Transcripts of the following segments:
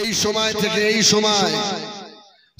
এই সময় থেকে এই সময়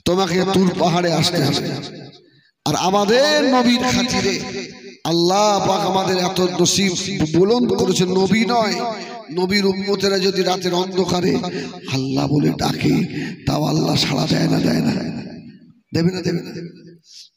তোমাকে তুর পাহাড়ে আসতে হবে। আর আমাদের নবীর খাতিরে আল্লাহ পাক আমাদের এত নসিব বুলন্দ করেছে। নবী নয়, নবীর উম্মতেরা যদি রাতের অন্ধকারে আল্লাহ বলে ডাকে, তাও আল্লাহ সাড়া দেয় না, দেয় না, দেবে না, দেবে না।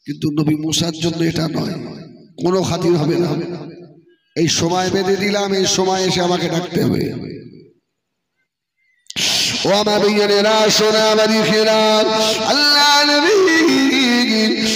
কিন্তু নবী মুসার জন্য এটা নয়, কোনো খাতির হবে না। এই সময় বেঁধে দিলাম, এই সময় এসে আমাকে ডাকতে হবে। ও আমার ভাইয়েরা, শোনা আমাদের খেলাম আল্লাহ নবী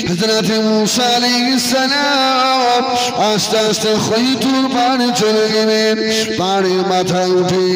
হযরত মুসা আলাইহিস সালাম আস্তে আস্তে খৈতুর পাড়ে চলে গেলেন। পাড়ের মাথায় উঠে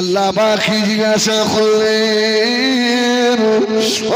আল্লাহ পাক জিজ্ঞাসা করলেন,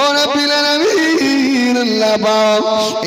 ও রাব্বিল আলামিন, আল্লাহ পাক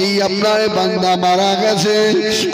এই আপনার বান্দা মারা গেছে,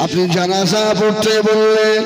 আপনি জানাজা পড়তে বললেন,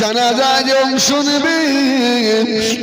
জানাজায় যে অংশ নেবে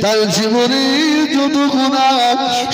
তার জীবনে যত গুনাহ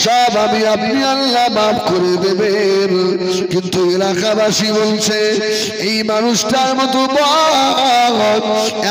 সব আপনি আল্লাহ মাফ করে দেবেন। কিন্তু এলাকাবাসী বলছে এই মানুষটার মতো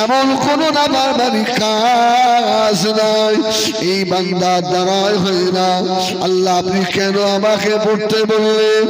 এমন কোন নাফরমানি কাজ নাই, এই বান্দার দ্বারাই হয় না। আল্লাহ আপনি কেন আমাকে পড়তে বললেন?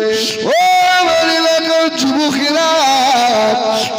ও আমার এলাকার যুবকেরা,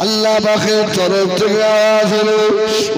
আল্লাহ পাকের তরফ থেকে আওয়াজ হলো,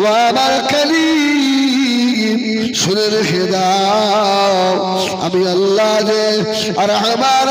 ও আমার কালিম শুনে রেখে দাও, আমি আল্লাহ যে আর আমার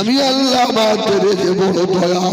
আমি আল্লাহ আমাদের যে বড় দয়া,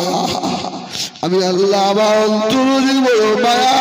আমি আল্লাহ আমার অন্তরে বড় মায়া।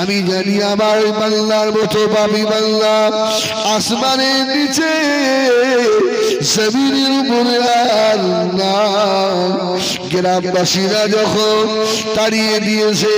আমি জানি আমার বান্দার মতো পাপী বান্দা আসমানের নিচে জমিনের উপরে আর না। গ্রামবাসীরা যখন তাড়িয়ে দিয়েছে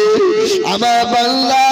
আমার বান্দা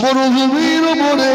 মরুভূমির উপরে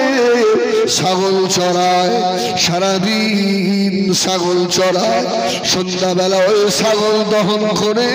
ছাগল চড়ায়, সারাদিন ছাগল চড়ায়, সন্ধ্যাবেলা ওই ছাগল দহন করে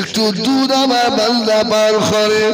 একটু দুধ আমার বান্দা পার করে।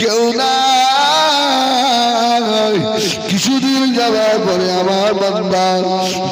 কেউ না, কিছুদিন যাওয়ার পরে আমার বান্দা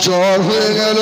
জ্বর হয়ে গেল,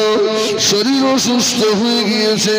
শরীর অসুস্থ হয়ে গিয়েছে,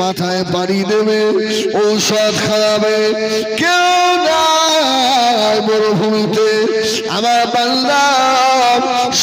মাথায় পানি দেবে, ঔষধ খাওয়াবে, কেউ নাই মরুভূমিতে। আমার বান্দা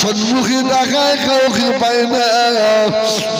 সম্মুখে দেখায় কাউকে পায় না,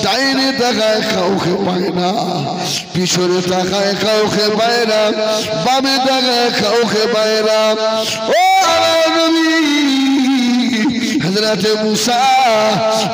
ডাইনে দেখায় কাউকে পায় না, পিছনে দেখায় কাউকে পায় না, বামে দেখায় কাউকে পায় না। ও আমার নবী হযরত মুসা,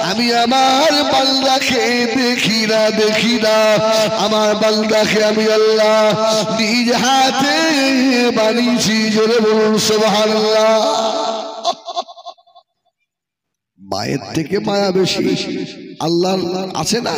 আমি আমার বান্দাকে দেখি না, দেখি না, আমার বান্দাকে আমি আল্লাহ নিজ হাতে বানিয়েছি। জোরে বলুন সুবহানাল্লাহ। মায়ের থেকে মায়া বেশি আল্লাহ আছে না?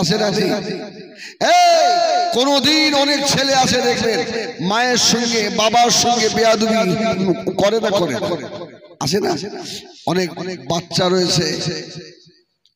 আছে না? কোনদিন অনেক ছেলে আছে দেখবেন মায়ের সঙ্গে বাবার সঙ্গে বেয়াদবি করে না, করে আছে না? অনেক অনেক বাচ্চা রয়েছে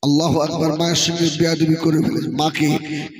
আল্লাহু আকবার, মায়ের সঙ্গে বেয়াদবি করে ফেলেছে, মাকে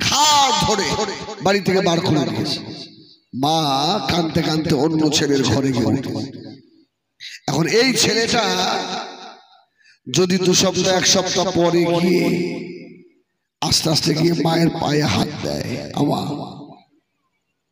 ঘাড় ধরে বাড়ি থেকে বার করে দিয়েছে। মা কাঁদতে কাঁদতে অন্য ছেলের ঘরে গিয়ে। এখন এই ছেলেটা যদি 2 সপ্তাহ 1 সপ্তাহ পরে গিয়ে আস্তে আস্তে গিয়ে মায়ের পায়ে হাত দেয়, আমার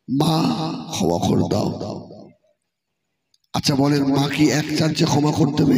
মা ক্ষমা করে দাও। আচ্ছা বলেন, মা কি এক চান্সে ক্ষমা করে দেবে?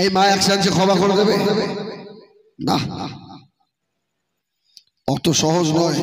এই মা এক চান্সে ক্ষমা করে দেবে না, অত সহজ নয়।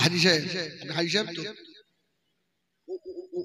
হাজি সাহেব, হাজি সাহেব তো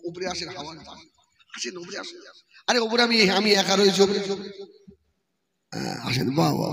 উপরে আসেন, হাওয়া আসেন, উপরে আসেন। আরে উপরে আমি একা রয়েছি, আসেন। বাবা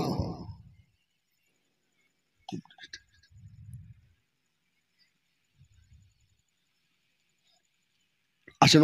আসেন,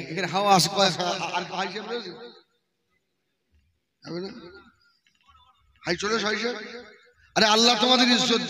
এখানে হাওয়া আসে। আরে আল্লাহ তোমাদের ইজ্জত,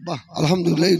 বাহ আলহামদুলিল্লাহ।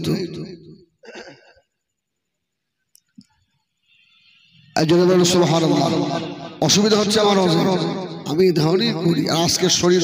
অসুবিধা হচ্ছে আমার, আমি ধারণই করি। আজকে শরীর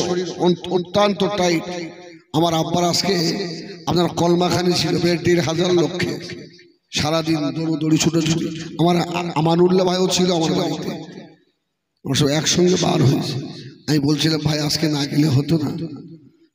অত্যন্ত টাইট। আমার আব্বার আজকে আপনার কলমাখানি ছিল 1,500 লক্ষে, সারাদিন দৌড়ি ছুটোছুটি। আমার আমানুল্লাহ ভাইও ছিল আমার বাড়িতে, আমার সব একসঙ্গে বার হয়েছে। আমি বলছিলাম ভাই আজকে না গেলে হতো না,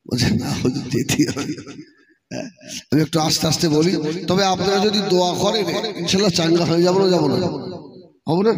বলছে না হুজুর যেতে হবে। আমি একটু আস্তে আস্তে বলি, তবে আপনারা যদি দোয়া করেন ইনশাল্লাহ চাঙ্গা হয়ে যাবো না, যাবো না, হবো না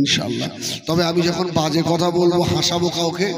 ইনশাল্লাহ। তবে আমি যখন বাজে কথা বলবো, হাসাবো কাউকে,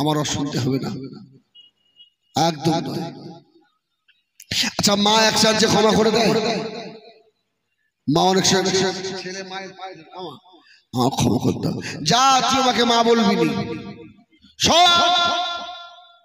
আমার অশুনতে হবে না, একদম নয়। আচ্ছা, মা এক যে ক্ষমা করে দেয়, মা অনেক ছেলে মায়ের পায়ে আমার ক্ষমা করে দাও, যা তুই আমাকে মা বলবি নি, সব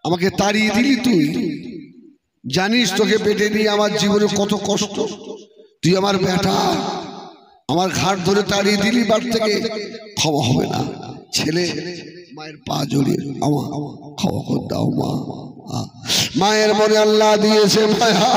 আমাকে তাড়িয়ে দিলি, তুই জানিস তোকে পেটে নিয়ে আমার জীবনে কত কষ্ট, তুই আমার বেটা, আমার ঘাট ধরে তাড়িয়ে দিলি বাড়ি থেকে, ক্ষমা হবে না। ছেলে মায়ের পা জড়িয়ে আমা ক্ষমা করে দাও মা। মায়ের মনে আল্লাহ দিয়েছে মায়া।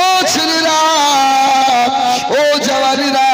ও ছেলেরা, ও জওয়ানিরা,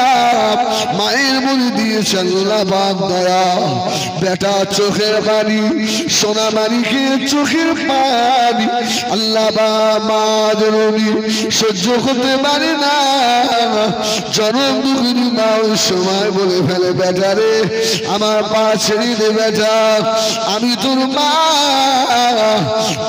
মায়ের মনে দিয়েছে আল্লাহ পাক দয়া। বেটা চোখের পানি, সোনা মানিকে চোখের পানি আল্লাহ মা জননী সহ্য করতে পারে না। জনম দুঃখী মা ওই সময় বলে ফেলে, বেটা রে আমার পা ছেড়ে দে বেটা, আমি তোর মা,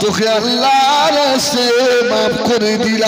তোকে আল্লাহর রাস্তে মাফ করে দিলাম।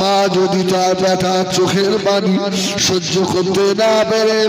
মা যদি তার বেটা চোখের পানি সহ্য করতে না পেরে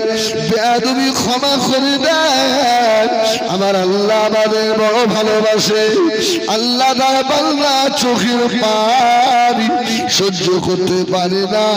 বেয়াদবি ক্ষমা করে দেয়, আমার আল্লাহ আমাদের বড় ভালোবাসে। আল্লাহ তার বান্দা চোখের পানি সহ্য করতে পারে না,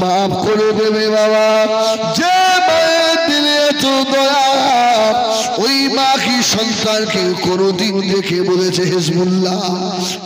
মাফ করে দেবে বাবা। যে মায়ের দিলে এত দয়া, ওই মা কি সন্তানকে কোনদিন দেখে বলেছে হিজবুল্লাহ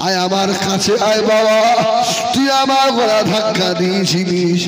আয় আমার কাছে আয় বাবা, তুই আমার গলা ধাক্কা দিয়েছিলিস,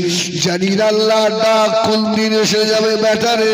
জানি না আল্লাহ ডাক কোন দিন এসে যাবে, বেটারে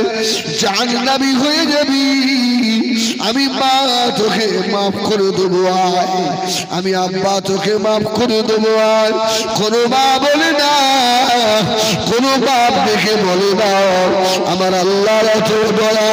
জাহান্নামী হয়ে যাবি, আমি মা তোকে মাফ করে দেবো আয়, আমি আব্বা তোকে মাফ করে দেবো আয়। কোনো মা বলে না, কোনো বাপ দেখে বলে না, আমার আল্লাহর এত দয়া,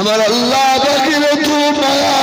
আমার আল্লাহ বাকির এত মায়া।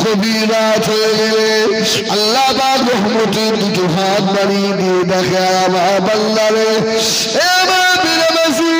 গভীর রাত হয়ে গেলে আল্লাহ পাক রহমতের দুটো হাত বাড়িয়ে দিয়ে দেখে আমার বান্দারে, আমার বিরাবাসী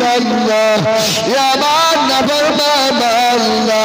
বান্দা, আমার নাফরমান বান্দা,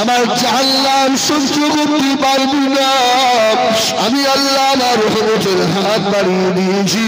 আমার জাহান্নাম সহ্য করতে পারবি না, আমি আল্লাহ আমার রহমতের হাত বাড়িয়ে দিয়েছি,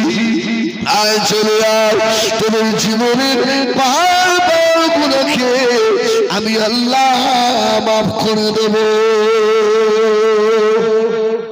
আয় চলে আয়, তোর জীবনের পাহাড় পাহাড় গুলোকে আমি আল্লাহ মাফ করে দেব।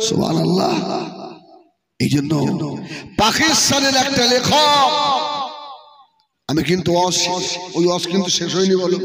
সুবহানাল্লাহ। এই জন্য পাকিস্তানের একটা লেখক, আমি কিন্তু ওই কিন্তু শেষ হয়নি বলো,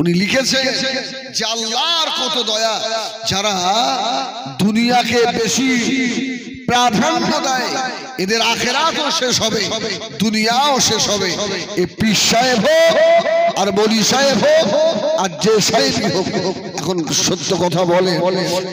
উনি লিখেছে যে আল্লাহর কত দয়া, যারা দুনিয়াকে বেশি প্রাধান্য দেয় এদের আখিরাতও শেষ হবে, দুনিয়াও শেষ হবে। এই পীর সাহেব হোক আর বলি সাহেব হোক আর যে সাহেবই হোক, এখন সত্য কথা বলে,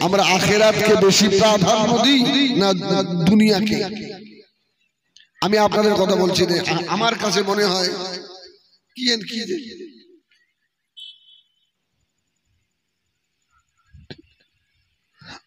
আমরা আখিরাতকে বেশি প্রাধান্য দিই না দুনিয়াকে? আমি আপনাদের কথা বলছি না, আমার কাছে মনে হয় কি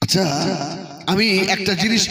আচ্ছা, আমি একটা জিনিস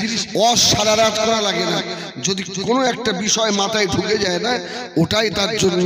সারা রাত করা লাগে না, যদি কোনো একটা বিষয় মাথায় ঢুকে যায় না, ওটাই তার জন্য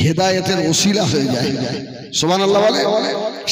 হেদায়েতের ওসিলা হয়ে যায়। সুবহানাল্লাহ বলে,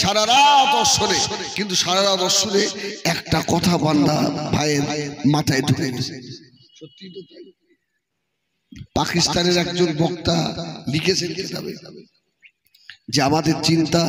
সারা রাত অশ্বরে, কিন্তু সারা রাত অশ্বরে একটা কথা বান্দা ভাইয়ের মাথায় ঢুকে গেছে। সত্যি তো তাই। পাকিস্তানের একজন বক্তা লিখেছেন কিতাবে যে আমাদের চিন্তা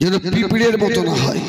যেন পিঁপড়ের মতো না হয়,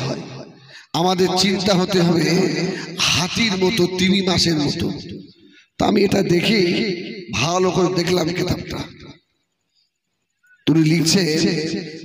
আমাদের চিন্তা হতে হবে হাতির মতো, 3 মাসের মতো। তা আমি এটা দেখে ভালো করে দেখলাম কিতাবটা, উনি লিখছে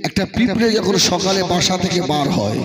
একটা পিঁপড়ে যখন সকালে বাসা থেকে বার হয়,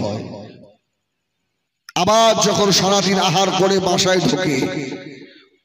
আবার যখন সারাদিন আহার করে বাসায় ঢোকে,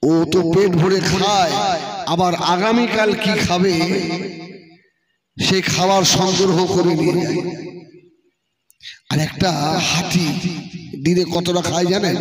ও তো পেট ভরে খায়, আবার আগামীকাল কি খাবে সে খাবার সংগ্রহ করে নিয়ে যায়। আর একটা হাতি দিনে কতটা খায় জানেন?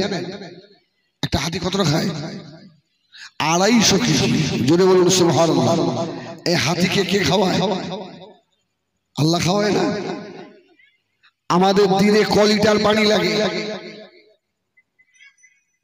একটা হাতি কতটা খায়? 250 কেজি। জোরে বলুন সুবহানাল্লাহ। এই হাতিকে কে খাওয়ায়? আল্লাহ খাওয়ায় না? আমাদের দিনে ক লিটার পানি লাগে?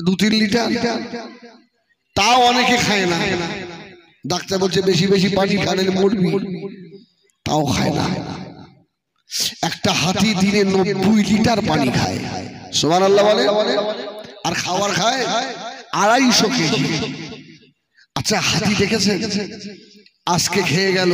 2-3 লিটার। তাও অনেকে খায় না। ডাক্তার বলছে বেশি বেশি পানি খালে মরবি, তাও খায় না। একটা হাতি দিনে 90 লিটার পানি খায়। সুবহানাল্লাহ বলে। আর খাবার খায় 250 কেজি। আচ্ছা হাতি দেখেছে? আজকে খেয়ে গেল,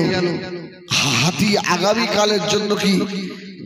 হাতি আগামী কালের জন্য কি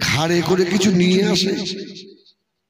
ঘাড়ে করে কিছু নিয়ে আসে?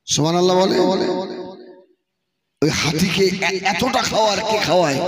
সুবহানাল্লাহ বলে। ওই হাতিকে এতটা খাওয়ার কে খাওয়ায়?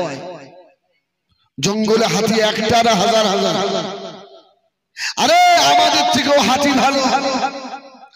জঙ্গলে হাতি একটা না হাজার হাজার। আরে আমাদের থেকেও হাতি ভালো,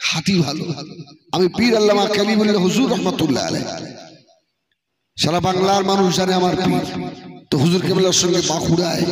হাতি ভালো। আমি পীর আল্লামা কালিমুল্লাহ হুজুর রহমাতুল্লাহ আলাইহি, সারা বাংলার মানুষ জানে আমার পীর। তো হুজুর কেবলার সঙ্গে বাঁকুড়ায়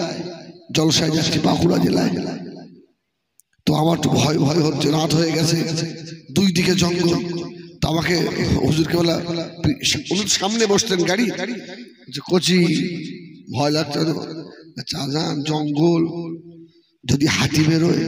জলসায় যাচ্ছি, বাঁকুড়া জেলায়। তো আমার তো ভয় ভয় হচ্ছে, রাত হয়ে গেছে, 2 দিকে জঙ্গল। তো আমাকে হুজুর কেবলা সামনে বসতেন গাড়ি, যে কোচি ভয় লাগতো, চাজান জঙ্গল, যদি হাতি বেরোয়।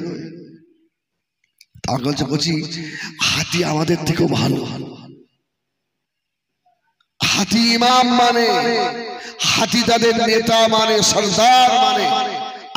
তার বলছে কোচি হাতি আমাদের থেকেও ভালো। হাতি ইমাম মানে, হাতি তাদের নেতা মানে, সরদার মানে।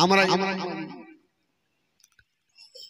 আমরা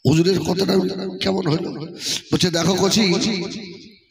হুজুরের কথাটা কেমন হলো? বলছে দেখো কোচি,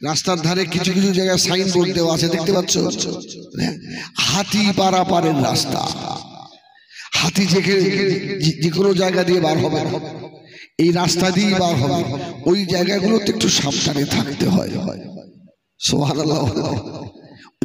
রাস্তার ধারে কিছু কিছু জায়গায় সাইনবোর্ড দেওয়া আছে, দেখতে পাচ্ছ? হাতি পারাপারের রাস্তা। হাতি যে কোনো জায়গা দিয়ে বার হবে, এই রাস্তা দিয়ে বার হবে, ওই জায়গাগুলোতে একটু সাবধানে থাকতে হয়। সুবহানাল্লাহ।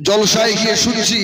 জলসায় গিয়ে শুনছি,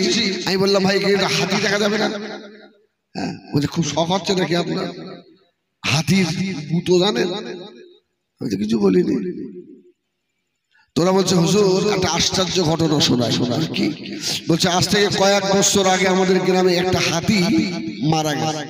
আমি বললাম ভাই হাতি দেখা যাবে না? হ্যাঁ, বলছে খুব শখ হচ্ছে নাকি আপনার? হাতির গুতো জানেন? আমি তো কিছু বলিনি। তোরা বলছে হুজুর একটা আশ্চর্য ঘটনা শোনায়। শোনার কি? বলছে আজ থেকে কয়েক বছর আগে আমাদের গ্রামে একটা হাতি মারা গেছে।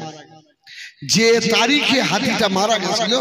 যে তারিখে হাতিটা মারা গেছিল,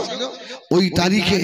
ওই তারিখে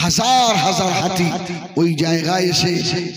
হাজার হাজার হাতি ওই জায়গায় এসে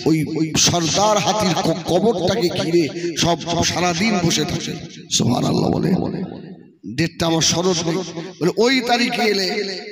ওই সরদার হাতির কবরটাকে ঘিরে সব সারাদিন বসে থাকে। সুবহানাল্লাহ বলে। ডেটটা আমার স্মরণ নেই। বলে ওই তারিখে এলে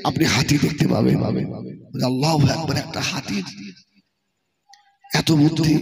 আপনি হাতি দেখতে পাবেন। আল্লাহু আকবার। একটা হাতির এত বুদ্ধি!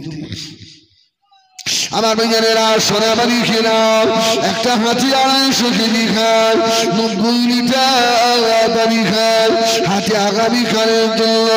আমার ভাইয়েরা সোনাবাড়ি খেলাম, একটা হাতি 250 কেজি খায়, 90 লিটার পানি খায়। হাতি আগামী কালের জন্য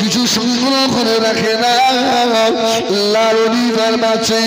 কিছু সংগ্রহ করে রাখে না। আল্লাহর ওলি ফরমাচ্ছে,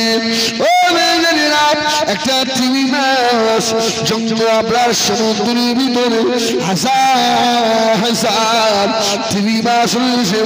ও ভাইয়েরা, একটা তিমি মাছ জঙ্গল আপনার সমুদ্রের ভিতরে হাজার হাজার তিমি মাছ রয়েছে।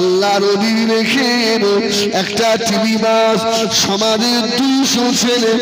আল্লাহর ওলি রেখেন একটা তিমি মাছ সমাজের 200 ছেলে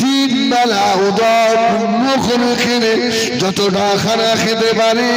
3 বেলা উদর পূর্ণ করে খেলে যতটা খানা খেতে পারে,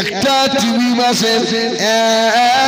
একটা তিমি মাছের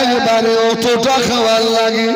একবারে অতটা খাবার লাগে।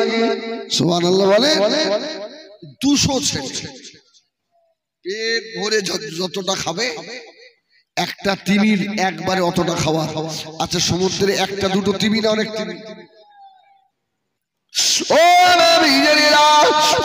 সুবহানাল্লাহ বলে। 200 ছেলে পেট ভরে যতটা খাবে, একটা তিমির একবারে অতটা খাওয়া। আচ্ছা সমুদ্রে একটা দুটো তিমি না অনেক তিমি? ও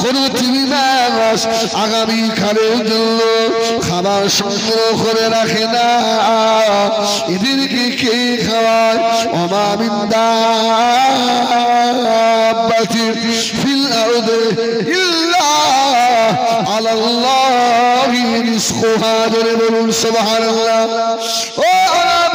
কোন তিমি মাছ আগামী কালের জন্য খাবার সংগ্রহ করে রাখে না। এদেরকে কে খাওয়ায়? ওমা মিন দাব্বাতিন ফিল আরদি ইল্লা আলাল্লাহি রিজকুহা। জোরে বলুন সুবহানাল্লাহ। ও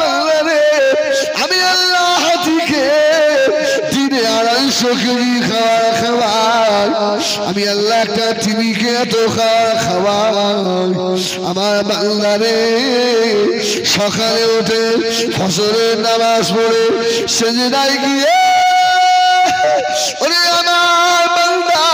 বাংলারে, আমি আল্লাহ হাতিকে দিনে 250 কেজি খাবার, আমি আল্লাহ একটা তিমিকে এত খাবার। আমার বাংলারে সকালে উঠে ফজরের নামাজ পড়ে সেজদায় গিয়ে, ওরে আমার বান্দা,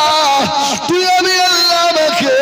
তুই আমি আল্লাহ আমাকে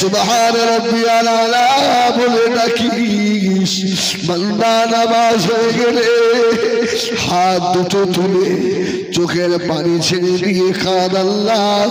সুবহান রাব্বিয়াল আলা বলে ডাকিস। বান্দা নামাজ হয়ে গেলে হাত দুটো তুলে চোখের পানি ছেড়ে দিয়ে খান, আল্লাহ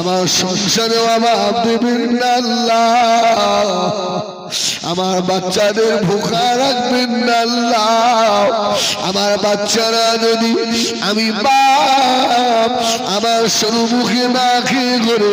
আমার সংসারে অভাব দেবেন না, আল্লাহ আমার বাচ্চাদের ভুখা রাখবেন না, আল্লাহ আমার বাচ্চারা যদি আমি বাপ আমার সম্মুখে না খেয়ে করে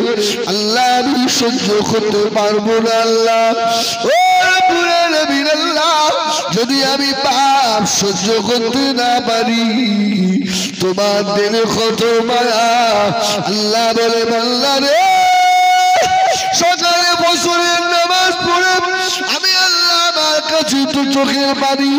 আল্লাহ আমি সহ্য করতে পারবো না, আল্লাহ ও পুরে নবীর আল্লাহ যদি আমি পাপ সহ্য করতে না পারি তোমার দিলে কত মায়া আল্লাহ বলে বান্দা রে সকালে বছরের নামাজ পড়ে আমি আল্লাহ আমার কাছে তো চোখের পানি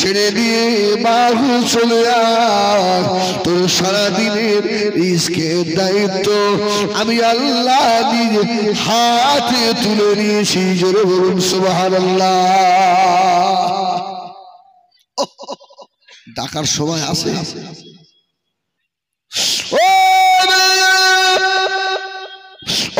ছেড়ে দিয়ে বাহু চলে আয় তোর সারাদিনের রিজকের দায়িত্ব আমি আল্লাহ নিজে হাতে তুলে নিয়েছি জোরে বলুন সুবহানাল্লাহ ডাকার সময় আছে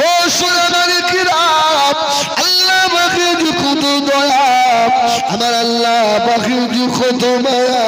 ও সোনার কিরাম আল্লাহ পাকে কত দয়া আমার আল্লাহ পাকে কত মায়া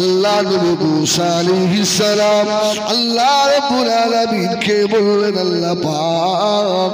আল্লাহ নবী মুসা আলাইহিস সালাম আল্লাহ রাব্বুল আলামিন কে বললেন আল্লাহ পাক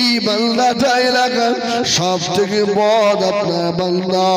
এই বান্দাটা এলাকার সবথেকে বড় আপনার বান্দা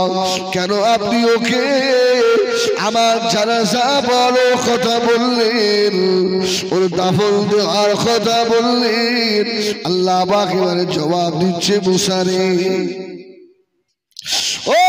কেন আপনি ওকে আমার জানাজা বড় কথা বললেন ওর দাফন দেওয়ার কথা বললেন আল্লাহ পাক এবারে জবাব দিচ্ছে মুসা রে ও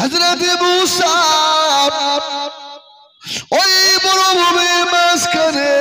হযরত মুসা ওই মরুভূমির মাঝখানে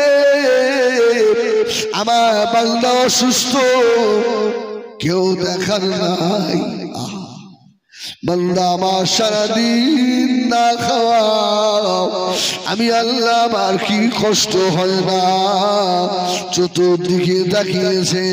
আমার বান্দা অসুস্থ কেউ দেখার নাই বান্দা আমার সারাদিন না খাওয়া আমি আল্লাহ আমার কি কষ্ট হয় না চতুর্দিকে তাকিয়েছে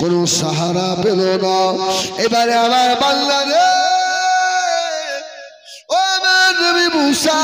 কোনো সাহারা পেল না এবারে আমার বান্দা রে ও আমার নবী মুসা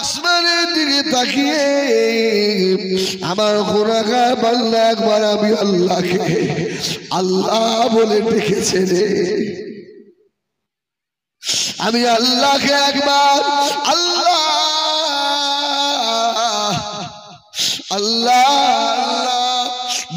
আসমানের দিকে তাকিয়ে আমার গুনাহগার বান্দা একবার আমি আল্লাহকে আল্লাহ বলে ডেকেছে রে আমি আল্লাহকে একবার আল্লাহ আল্লাহ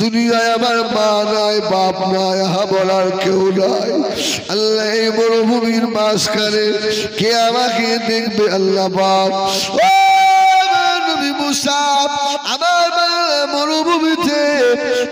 দুনিয়ায় আমার মা নাই বাপ নাই বলার কেউ নাই আল্লাহ এই মরুভূমির মাঝখানে কে আমাকে দেখবে আল্লাহ পাক মুসা আমার মরুভূমিতে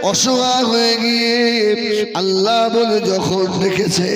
অসহায় হয়ে গিয়ে আল্লাহ বলে যখন দেখেছে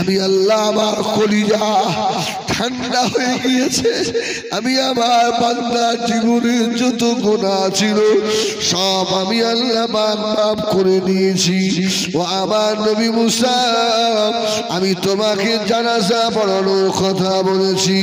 আমি আল্লাহ আমার কলিজা ঠান্ডা হয়ে গিয়েছে আমি আমার বান্দার জীবনের যত গুনাহ ছিল সব আমি আল্লাহ মাফ করে দিয়েছি ও আমার নবী মুসা আমি তোমাকে জানাজা পড়ানোর কথা বলেছি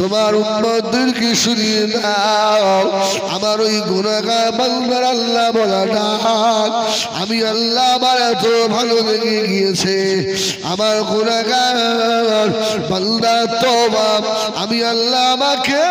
তোমার উম্মতদেরকে শুনিয়ে দাও আমার ওই গুনাহগার বান্দার আল্লাহ বলা ডাক আমি আল্লাহ আমার এত ভালো লেগে গিয়েছে আমার গুনাহগার বান্দা তওবা আমি আল্লাহ আমাকে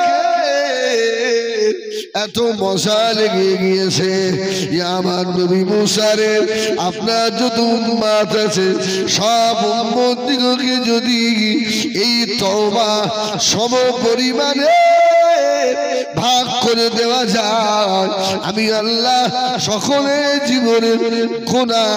এত মজা লেগে গিয়েছে আমার নবী মুসা রে আপনার যত উম্মত আছে সব উম্মতদিগকে যদি এই তওবা সম পরিমাণে ভাগ করে দেওয়া যায় আমি আল্লাহ সকলের জীবনের গুনাহ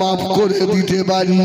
মাফ করে দিতে পারি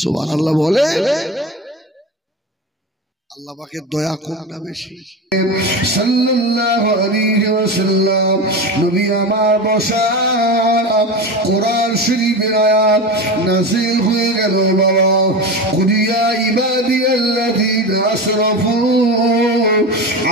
সুবহানাল্লাহ বলে আল্লাহ পাকের দয়া কম না বেশি সাল্লাল্লাহু আলাইহি ওয়াসাল্লাম নবী আমার বসা কোরআন শরীফের আয়াত নাযিল হয়ে গেল বাবা কুলিয়া ইবাদিয়াল্লাযীনা আসরাফু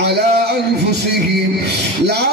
আলা আনফুসিহিম লা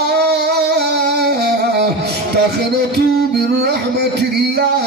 তাখনাতু মির রাহমাতিল্লাহ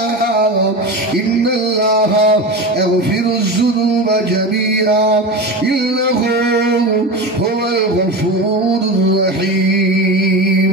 ইন্নাল্লাহা ইয়াগফিরুয যুনুবা জামিআ إنه هو الغفور الرحيم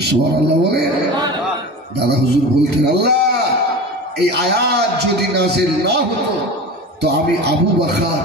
سبحان الله বলে দাদা হুজুর বলতেন আল্লাহ এই আয়াত যদি নাযিল না হতো তো আমি আবু বকর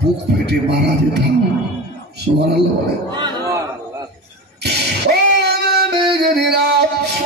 বুক ফেটে মারা যেতাম সুবহানাল্লাহ বলে ও মেয়েরা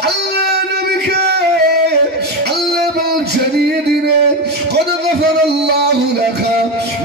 আল্লাহ নবীকে আল্লাহ বলছেন দিলেন কদ গফরাল্লাহু লাকা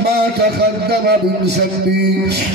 মা তাকদ্দামা মিন যামবি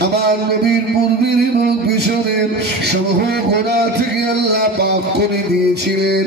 আমার নবীর পূর্বের এবং পিছনের সমূহ গুনাহ থেকে আল্লাহ পাক করে দিয়েছিলেন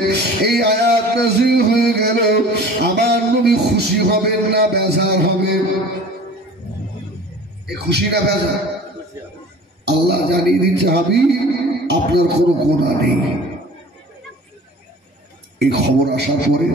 এই আয়াত নাযিল হয়ে গেল আমার নবী খুশি হবেন না বেজার হবেন এই খুশি না বেজার আল্লাহ জানিয়ে দিচ্ছে হাবিব আপনার কোনো গুনাহ নেই এই খবর আসার পরে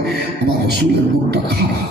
আমার রাসূলের মনটা খারাপ।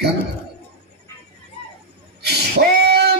কেন? ও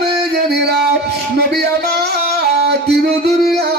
মেয়েরা, নবী আমার দিন দুনিয়া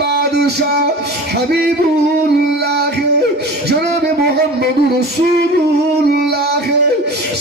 বাদশাহ হাবিবুল্লাহ জনাবে মুহাম্মদুর রাসূলুল্লাহ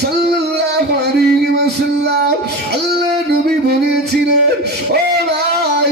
সাল্লাল্লাহু আলাইহি ওয়াসাল্লাম আল্লাহ নবী বলেছিলেন, ও ভাই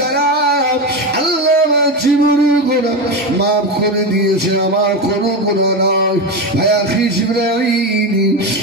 সালাম, আল্লাহ আমার জীবনের গুনাহ মাফ করে দিয়েছে, আমার কোনো গুনাহ নাই। ভাই আখি জিবরাইল,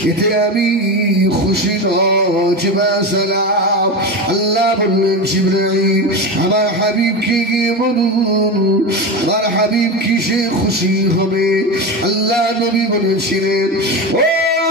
এতে আমি খুশি নয়। সালাম আল্লাহ বললেন, জিবরাইল আমার হাবিবকে গিয়ে বলুন, আমার হাবিব কিসে খুশি হবে। আল্লাহ নবী বলেছিলেন, ও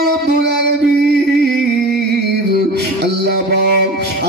রব্বুল আলামিন, আল্লাহ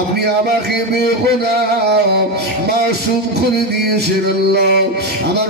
আপনি আমাকে বেগুনাহ মাসুম করে দিয়েছেন। আল্লাহ আমার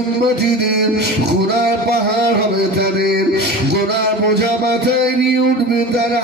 উম্মতিদের গুনার পাহাড় হবে, তাদের গুনার বোঝা মাথায় নিয়ে উঠবে তারা।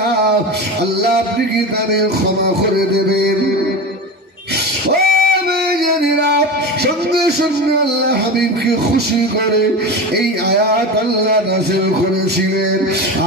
আল্লাহ আপনি কি তাদের ক্ষমা করে দেবেন? সঙ্গে সঙ্গে আল্লাহ হাবিবকে খুশি করে এই আয়াত আল্লাহ নাযিল করেছিলেন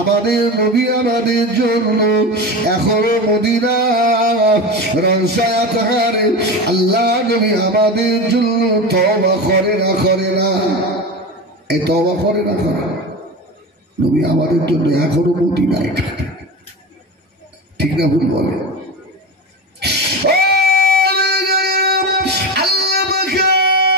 আমাদের নবী আমাদের জন্য। এখনো মদিনা রওজাত হারে আল্লাহ নবী আমাদের জন্য তওবা করে না? এই তওবা করে না? নবী আমাদের জন্য এখনো মদিনায় থাকে, ঠিক না ভুল বলে?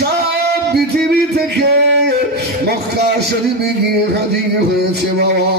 সব পৃথিবী থেকে মক্কা শরীফে গিয়ে হাজির হয়েছে বাবা।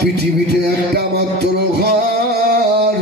পৃথিবীতে একটা মাত্র ঘর,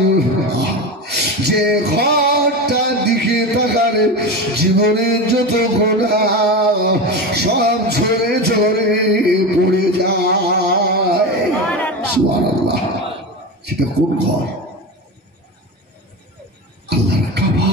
যে ঘরটার দিকে তাকালে জীবনের যত গুনাহ সব ঝরে ঝরে পড়ে যায়। সুবহানাল্লাহ। সেটা কোন ঘর? আল্লাহর কাবা,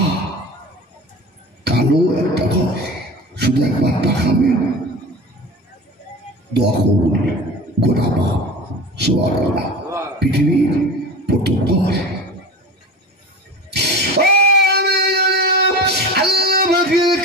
কালো একটা ঘর। শুধু একবার তাকাবেন, দোয়া কবুল, গুনাহ মাফ। সুবহানাল্লাহ। পৃথিবীর প্রথম ঘর। আল্লাহ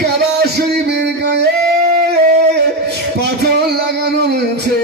কাবা শরীফের গায়ে পাথর লাগানো রয়েছে,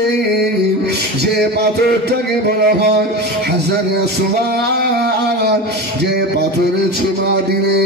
যে পাথরটাকে বলা হয় হাজারে আসওয়াদ। যে পাথরে ছোঁয়া দিলে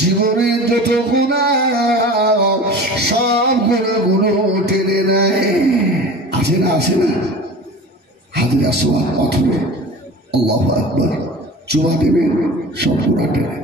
জীবনের যত গুনাহ সব গুনাহগুলো টেনে নেয়। আছে না? আছে না? হাজারে আসওয়াদ পাথরে আল্লাহু আকবার ছোঁয়া দেবে, সব গুনাহ টেনে।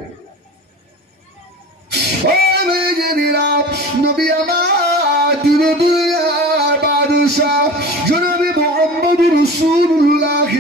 নবী আমার দিন দুনিয়ার বাদশাহ জনাবে মুহাম্মদুর রাসূলুল্লাহ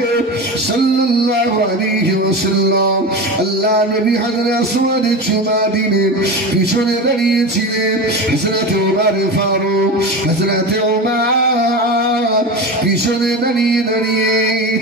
সাল্লাল্লাহু আলাইহি ওয়াসাল্লাম আল্লাহ নবী হযরত আসওয়াদে চুমা দিলেন। পিছনে দাঁড়িয়েছিলেন হযরত ওমর ফারুক। হযরত ওমর পিছনে দাঁড়িয়ে দাঁড়িয়ে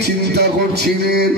চিন্তা করছিলেন,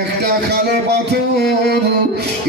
একটা কালো পাথর,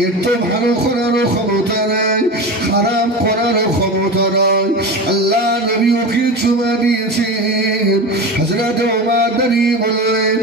এর তো ভালো করারও ক্ষমতা নাই, খারাপ করারও ক্ষমতা নয়। আল্লাহ নবী ওকে চুমা দিয়েছেন। হযরত ওমর দাঁড়িয়ে বললেন,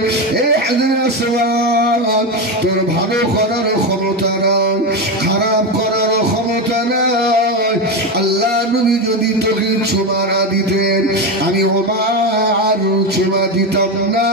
এ হযরত আসওয়াদ, তোর ভালো করারও ক্ষমতা নয়, খারাপ করারও ক্ষমতা নাই। আল্লাহ নবী যদি তোকে চুমা না দিতেন, আমি ওমর চুমা দিতাম না।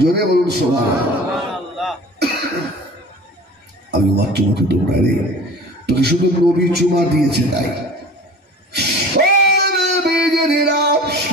জোরে বলুন সুবহানাল্লাহ। আমি ওমর চুমাতে দৌড়াই রে, তোকে শুধু নবী চুমা দিয়েছে তাই।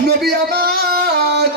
নবী আমার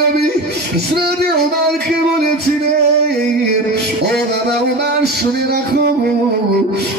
নবী হযরত ওমরকে বলেছিলেন, ও বাবা ওমর শুনে রাখো,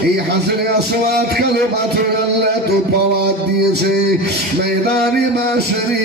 এই হাজরে আসওয়াদ কালো পাথর আল্লাহ তো পাওয়ার দিয়েছে। ময়দানে মাশরে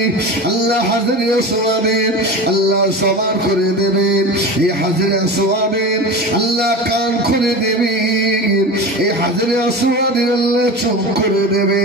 আল্লাহ হাজরে আসওয়াদের আল্লাহ সবার করে দেবেন। এই হাজরে আসওয়াদের আল্লাহ কান করে দেবেন। এই হাজরে আসওয়াদের আল্লাহ চোখ করে দেবে।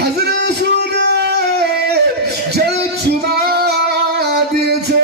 হাজরে আসওয়াদের যারা চুমা দিয়েছে,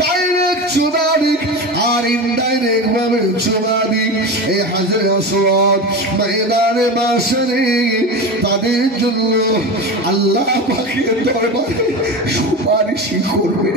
ডাইরেক্ট চুমা দিক আর ইনডাইরেক্ট ভাবে চুমা দিক, এই হাজরে আসওয়াদ ময়দানে মাশরে তাদের জন্য আল্লাহ পাকের দরবারে সুপারিশ করবে।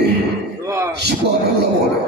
সুবহানাল্লাহ বলে।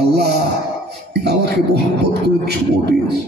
আল্লাহ আমাকে মোহাম্মত করে চুমো দিয়েছে।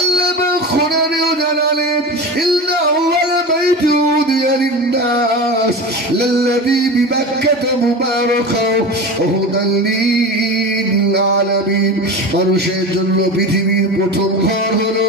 আল্লাহ কোরআনেও জানালেন ইন্না আউয়ালা বাইতি উদিয়া লিন-নাস লাল্লাযী বিবাক্কাতা মুবারাকাও ওয়া হুদাল লিল-আলামিন। মানুষের জন্য পৃথিবীর প্রথম ঘর হলো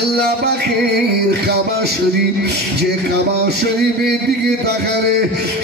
আল্লাহ পাকের কাবা শরীফ। যে কাবা শরীফের দিকে তাকালে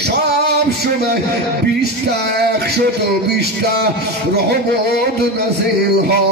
সব সময় 20টা 120টা রহমত নাযিল হয়।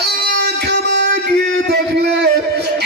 আল্লাহ কাবা গিয়ে দেখলে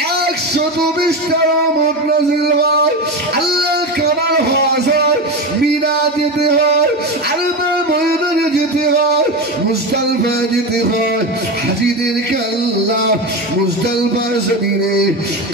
120টা রহমত নাযিল হয়। আল্লাহ কাবার হাজার মিনা যেতে হয়, আরবার ময়দানে যেতে হয়, মুজদালিফা যেতে হয়। হাজিদেরকে আল্লাহ মুজদালিফার জমিনে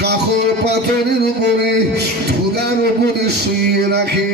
কাকর পাথরের উপরে ধুলার উপরে শুয়ে রাখে।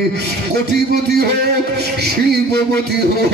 কোটিপতি হোক শিল্পপতি হোক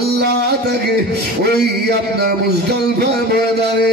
আল্লাহ তাকে ওই আপনার মুজদালিফার ময়দানে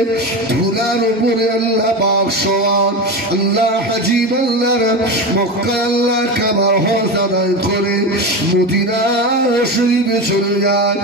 ধুলার উপরে আল্লাহ পাক শোয়ান। আল্লাহ হাজিব আল্লাহরা মক্কা আল্লাহ কাবার হজ আদায় করে মদিনা শরীফে চলে যায়।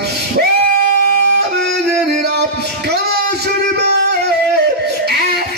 কাবা শরীফে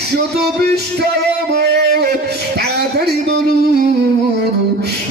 120টা রহমত। তাড়াতাড়ি বলুন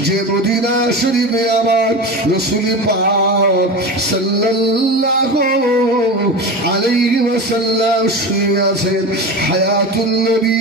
যে মদিনা শরীফে আমার রাসূল পাক সাল্লাল্লাহু আলাইহি ওয়াসাল্লাম শুয়ে আছেন। হায়াতুন নবী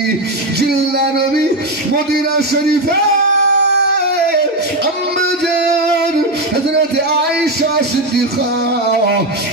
জিল্লা নবী মদিনা শরীফে আম্মা জান হযরত আয়েশা সিদ্দিকা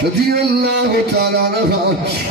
রাদিয়াল্লাহু তাআলা আনহা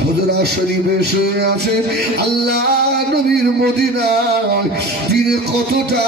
হুজরা শরীফে শুয়ে আছেন। আল্লাহ নবীর মদিনায় দিনে কতটা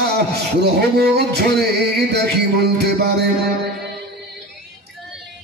রহমত ঝরে এটা কি বলতে পারেন?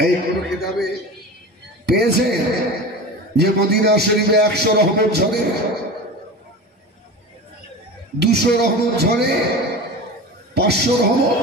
এই কোন কিতাবে পেয়েছে যে মদিনা শরীফে 100 রহমত ঝরে, 200 রহমত ঝরে, 500 রহমত?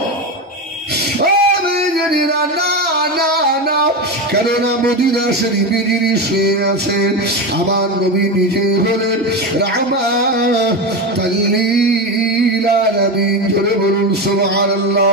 কেননা মদিনা শরীফে যিনি শুয়ে আছেন আমার নবী নিজে হলেন রাহমাতাল লিল আলামিন। জোরে বলুন সুবহানাল্লাহ,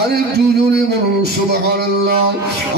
আরেকটু জোরে বলুন সুবহানাল্লাহ।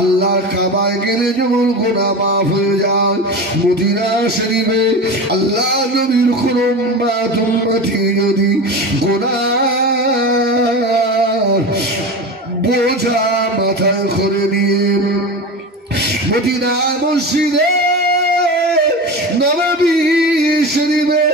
আল্লাহর কাবায় গেলে যেমন গুনাহ মাফ হয়ে যায়, মদিনা শরীফে আল্লাহ নবীর কোন উম্মতি যদি গুনাহ বোঝা মাথায় করে নিয়ে মদিনা মসজিদে নববী শরীফে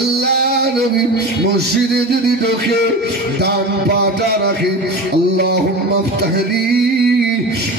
আল্লাহ নবী মসজিদে যদি ঢোকে ডান পাটা রাখে আল্লাহুম্মা ইফতাহলি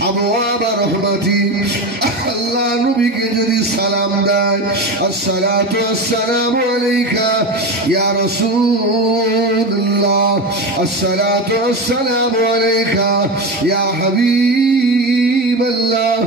আবওয়াব রাহমাতি। আল্লাহ নবীকে যদি সালাম দেয় আসসালাতু আসসালামু আলাইকা ইয়া রাসূলুল্লাহ, আসসালাতু আসসালামু আলাইকা ইয়া হাবিবাল্লাহ,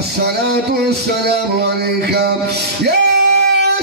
আসসালাতু আসসালামু আলাইকা ইয়া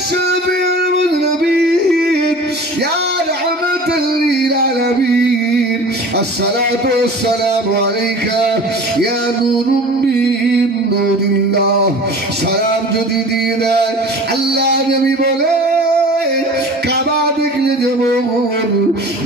শাফিউল মুযনিবিন ইয়া রাহমাতাল লিল আলামিন, আসসালাতু আসসালামু আলাইকা ইয়া নূরুম মিন নূরিল্লাহ। সালাম যদি দিয়ে দেয় আল্লাহ নবী বলে কাবা দেখলে যেমন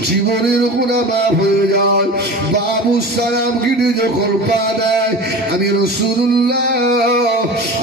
জীবনের গুনাহ মাফ হয়ে যায়, বাবু সালাম কিনে যখন পা দেয় আমি রাসূলুল্লাহ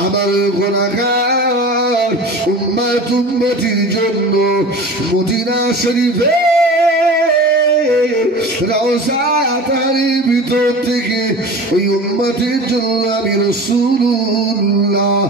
আমার গুনাহগার উম্মত উম্মতির জন্য মদিনা শরীফে রওজা তারির ভিতর থেকে ওই উম্মতের জন্য আমি রাসূলুল্লাহ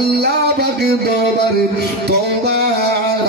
আল্লাহ পাকের দরবারে তওবা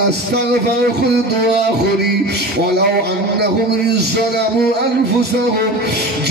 আস্তাগফার করে দোয়া করি। ওয়ালাউ আন্নাহুম যালামু আনফুসাহুম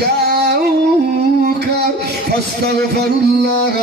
জাউকা ফাস্তাগফিরুল্লাহ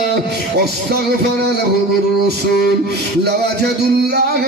ওয়াস্তাগফারা লাহুমুর রাসূল লাওয়াজাদুল্লাহ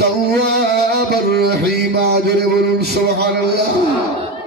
তাওয়াবার রহিমা। জোরে বলুন সুবহানাল্লাহ,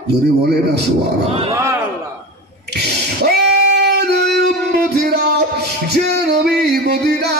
জোরে বলেন না সুবহানাল্লাহ। যে নবী মদিনা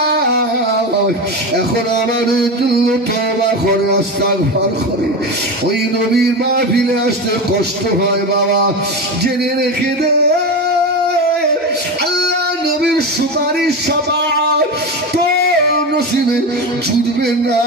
এখন আমাদের জন্য তওবা করে ইস্তিগফার করে, ওই নবীর মাহফিলে আসতে কষ্ট হয় বাবা, জেনে রেখে দে আল্লাহ নবীর সুপারিশ সবার তোর নসিবে ছুটবে না।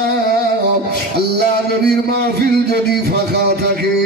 আল্লাহ নবীর মাহফিল যদি ফাঁকা থাকে,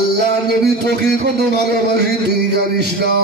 আল্লাহ নবী তোকে কত ভালোবাসি তুই জানিস না।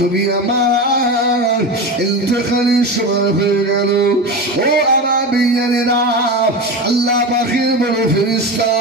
নবী আমার ইন্তেকালের সময় হয়ে গেল। ও আমার বিজ্ঞানীরা, আল্লাহ পাখির বড় ফেরেশতা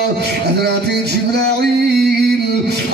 হযরত জিবরাইল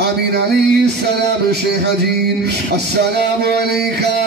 আমিন আলাইহিস সালাম সে হাজির। আসসালামু আলাইকা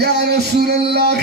ইয়া রাসূলুল্লাহ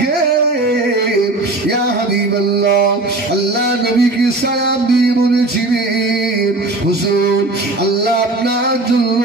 ইয়া হাবিবাল্লাহ। আল্লাহ নবীকে সালাম দিয়ে বলেছিলেন, হুজুর আল্লাহ আপনার জন্য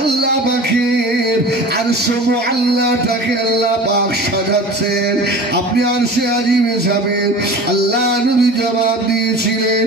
আল্লাহ পাকের আরশে মুআল্লাটাকে আল্লাহ পাক সাজাচ্ছেন, আপনি আরশে আজিমে যাবেন। আল্লাহ নবী জবাব দিয়েছিলেন,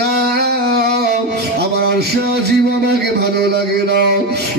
না আমার আরশে আজিম আমাকে ভালো লাগে না।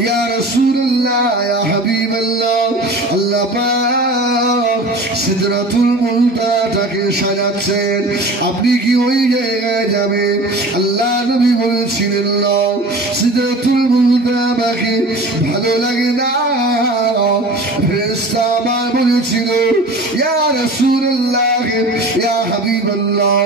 ইয়া রাসূলুল্লাহ ইয়া হাবিবাল্লাহ, আল্লাহ পাক সিদরাতুল মুনতাহাটাকে সাজাচ্ছেন, আপনি কি ওই জায়গায় যাবেন? আল্লাহ নবী বলেছিলেন, না সিদরাতুল মুনতাহাকে ভালো লাগে না। ফেরেশতা আমার বলেছিল, ইয়া রাসূলুল্লাহ ইয়া হাবিবাল্লাহ,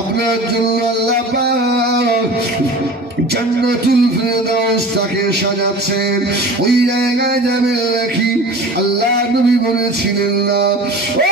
আপনার জন্য আল্লাহ পাক জান্নাতুল ফিরদাউস তাকে সাজাচ্ছেন, ওই জায়গায় যাবেন নাকি? আল্লাহ নবী বলেছিলেন, না ও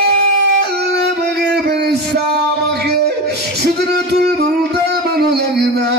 আল্লাহ পাকের ফেরেশতা আমাকে সিদরাতুল মুনতাহা ভালো লাগে না,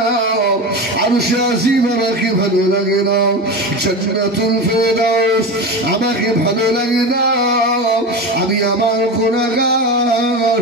আরশে আজিম আমাকে ভালো লাগে না, জান্নাতুল ফিরদাউস আমাকে ভালো লাগে না। আমি আমার গুনাহগার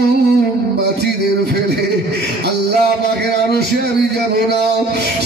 উম্মতিদের ফেলে আল্লাহ পাকের আরশে আমি যাব না,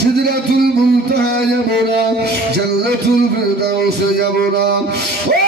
সিদরাতুল মুনতাহা যাব না, জান্নাতুল ফিরদাউসে যাব না। ও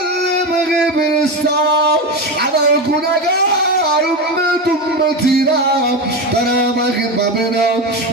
আল্লাহ পাকের ফেরেশতা আমার গুনাহগার উম্মতিরা তারা আমাকে পাবে না।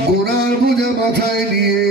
গুনার বোঝা মাথায় নিয়ে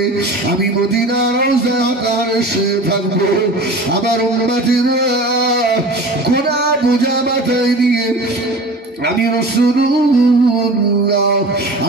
আমি মদিনার রওজা আরশে থাকবো, আমার উম্মতিরা গুনার বোঝা মাথায় নিয়ে আমি রাসূলুল্লাহ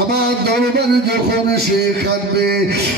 আমার দরবারে যখন সে কাঁদবে,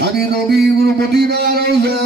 আমি নবী মদিনার রওজা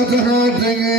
থেকে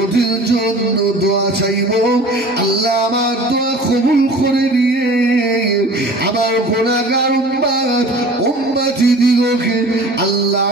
ওদের জন্য দোয়া চাইব, আল্লাহ আমার দোয়া কবুল করে নিয়ে আমার গুনাহগার উম্মতি দিগকে আল্লাহ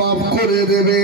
মাফ করে দেবে।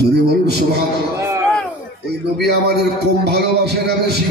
যদি বলুন সুবহানাল্লাহ। এই নবী আমাদের কম ভালোবাসে না বেশি?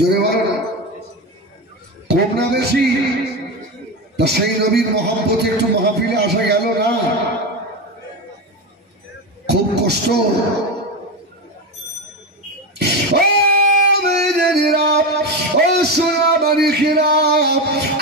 জোরে বলো না, কম না বেশি? তা সেই নবীর মহব্বতে একটু মাহফিলে আসা গেল না? খুব কষ্ট।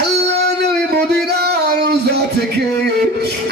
আল্লাহ নবী মদিনার রওজা থেকে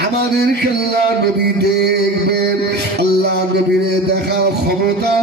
আমাদেরকে আল্লাহ নবী দেখবেন। আল্লাহ নবীরে দেখার ক্ষমতা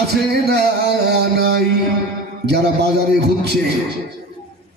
আছে না নাই? যারা বাজারে ঘুরছে,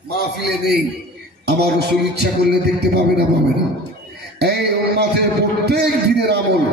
মাহফিলে নেই, আমার রাসূল ইচ্ছা করলে দেখতে পাবে না? পাবে না। এই উম্মতের প্রত্যেক দিনের আমল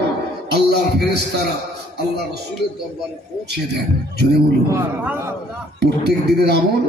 আল্লাহর ফেরেশতারা আল্লাহ রাসূলের দরবারে পৌঁছে দেন। জোরে বলুন, প্রত্যেক দিনের আমল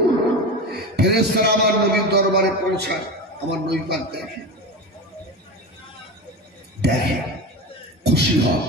ফেরেশতারা আমার নবীর দরবারে পৌঁছায়। আমার নবী পাক দেখে, খুশি হয়।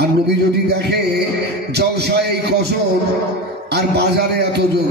আর নবী যদি দেখে জলসায় এই কসম আর বাজারে এতজন,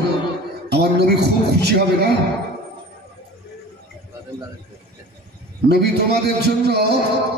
আমার নবী খুব খুশি হবে না? নবী তোমাদের জন্য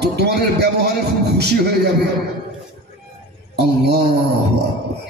তো তোমাদের ব্যবহারে খুব খুশি হয়ে যাবে। আল্লাহু আকবার।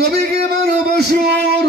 নবীকে ভালোবাসুন,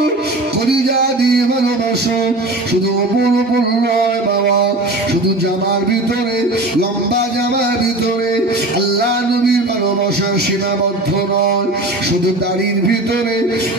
কলিজা দিয়ে ভালোবাসুন। শুধু ওপর ওপর নয় বাবা, শুধু জামার ভিতরে, লম্বা জামার ভিতরে আল্লাহ নবীর ভালোবাসার সীমাবদ্ধ নয়। শুধু দাড়ির ভিতরে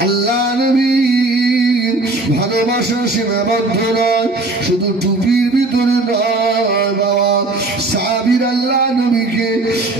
আল্লাহ নবীর ভালোবাসার সীমাবদ্ধ নয়। শুধু টুপির ভিতরে নয় বাবা, সাহাবীর আল্লাহ নবীকে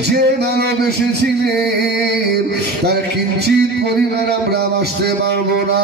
যে ভালোবেসেছিলেন তার কিঞ্চিত পরিমাণ আমরা বাঁচতে পারবো না।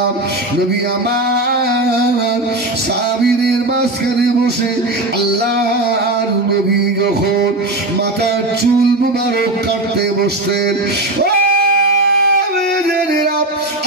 নবী আমার সাহাবীদের মাঝখানে বসে আল্লাহর নবী যখন মাথার চুল মুবারক কাটতে বসতেন,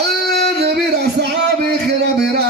আল্লাহ নবীর সাহাবে কেরামেরা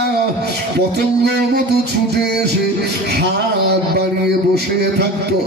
পতঙ্গ মতো ছুটে এসে হাত বাড়িয়ে বসে থাকতো।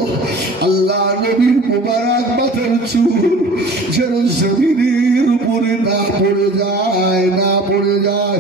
আল্লাহ নবীর মুবারক মাথার চুল যেন জমিনের উপরে না পড়ে যায়, না পড়ে যায়।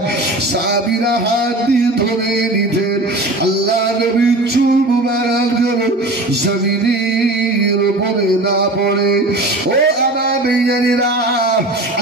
সাহাবীরা হাত দিয়ে ধরে নিতেন, আল্লাহ নবীর চুল মুবারক যেন জমিনের উপরে না পড়ে। ও আমার বেয়ানীরা,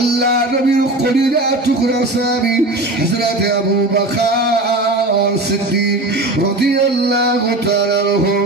আল্লাহ নবীর কলিজা টুকরা সাহাবী হযরত আবু বকর সিদ্দিক রাদিয়াল্লাহু তাআলা আনহু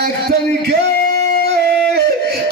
এক তারিখে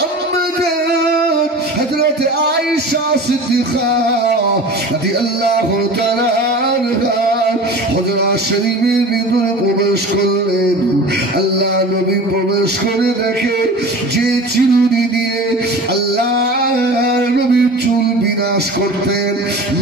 আম্মা জান হযরত আয়েশা সিদ্দিকা রাদিয়াল্লাহু তাআলা আনহা হুজরা শরীফের ভিতরে প্রবেশ করলেন। আল্লাহ নবী প্রবেশ করে দেখে যে চিরুনি দিয়ে আল্লাহ নবীর চুল বিনাশ করতেন,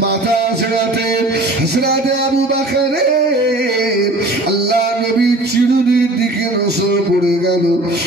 মাথা ঝেড়াতেন, হযরত আবু বকরের আল্লাহ নবীর চিরুনির দিকে নজর পড়ে গেল।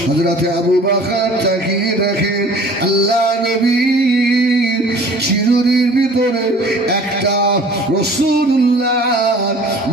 হযরত আবু বকর তাকিয়ে দেখেন আল্লাহ নবীর চিরুনির ভিতরে একটা রাসূলুল্লাহ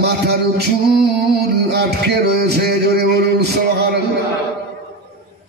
মাথার চুল আটকে রয়েছে। জোরে বলুন সুবহানাল্লাহ।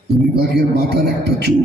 নবী পাকের মাথার একটা চুল।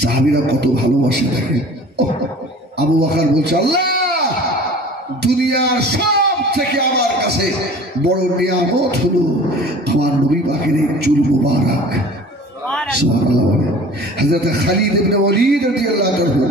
সাহাবীরা কত ভালোবাসে দেখে। আবু বকর বলছে, আল্লাহ দুনিয়ার সব থেকে আমার কাছে বড় নিয়ামত হলো আমার নবী পাকের এই চুল মুবারক। সুবহানাল্লাহ বলে। হযরত খালিদ ইবনে ওয়ালিদ রাদিয়াল্লাহু আনহু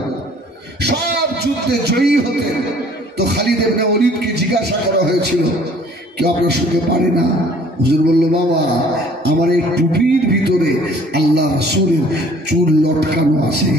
সব যুদ্ধে জয়ী হতেন। তো খালিদ ইবনে ওয়ালিদকে জিজ্ঞাসা করা হয়েছিল, কেউ আপনার সঙ্গে পারে না? হুজুর বলল, বাবা আমার এই টুপির ভিতরে আল্লাহ রাসূলের চুল লটকানো আছে।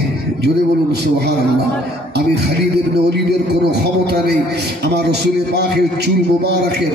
জোরে বলুন সুবহানাল্লাহ। আমি খালিদ ইবনে ওয়ালিদের কোনো ক্ষমতা নেই, আমার রাসূলের পাকের চুল মোবারকের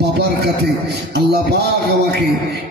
বাবার কাছে আল্লাহ পাক আমাকে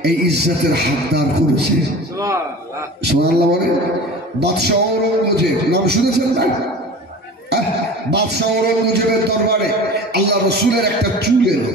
এই ইজ্জতের হকদার করেছে। সুবহানাল্লাহ বলে। বাদশাহ ঔরঙ্গজেব নাম শুনেছেন না? বাদশাহ ঔরঙ্গজেবের দরবারে আল্লাহ রাসূলের একটা চুল এলো।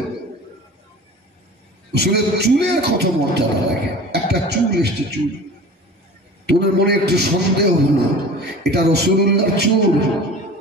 রসুলের চুলের কত মর্যাদা লাগে। একটা চুল এসছে, চুল। তোদের মনে একটু সন্দেহ হলো এটা রাসূলুল্লাহর চুল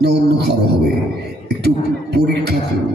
না অন্য কারো হবে, একটু পরীক্ষা করব।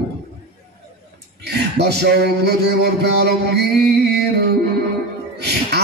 বাদশাহ ঔরঙ্গজেব আলমগীর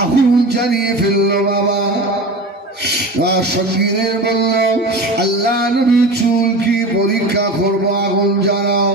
আগুন জ্বালিয়ে ফেললো। বাবা সঙ্গীদের বলল, আল্লাহ নবীর চুল কি পরীক্ষা করবো, আগুন জ্বালাও।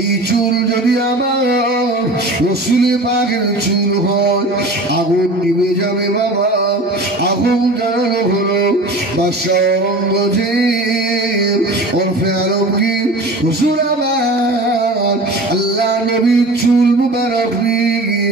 এই চুল যদি আমার রাসূলের পাকের চুল হয় আগুন নিভে যাবে। বাবা আগুন জ্বালানো হলো। বাদশাহ ঔরঙ্গজেব ওরফে আলমগীর হুজুর আবার আল্লাহ নবীর চুল মুবারক নিয়ে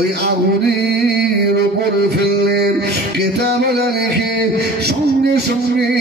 ওই আগুনের উপরে ফেললেন। কেতাবলা লিখে সঙ্গে সঙ্গে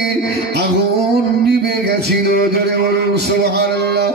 আগুন নিভে গেছিল। জোরে বলুন সুবহানাল্লাহ।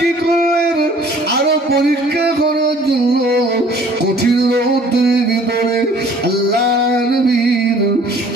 কি করলেন? আরো পরীক্ষা করার জন্য কঠিন রৌদ্রের ভিতরে আল্লাহ নবীর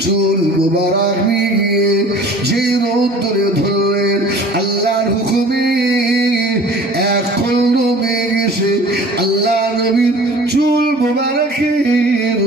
চুল মুবারক নিয়ে যে রৌদ্রে ধরলেন, আল্লাহর হুকুমে এক খণ্ড মেঘ এসে আল্লাহ নবীর চুল মুবারকের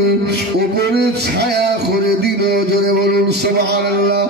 উপরে ছায়া করে দিল। জোরে বলুন সুবহানাল্লাহ।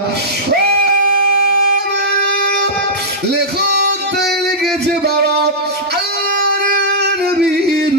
লেখক তাই লিখেছে, বাবা আল্লাহর নবীর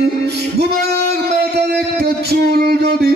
মুবারক মাথার একটা চুল যদি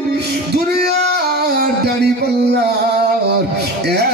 দুনিয়ার দাঁড়িপাল্লার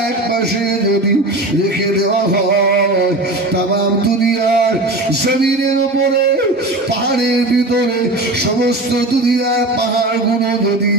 এক পাশে যদি রেখে দেওয়া হয়, তামাম দুনিয়ার জমিনের উপরে পাহাড়ের ভিতরে সমস্ত দুনিয়ার পাহাড়গুলো যদি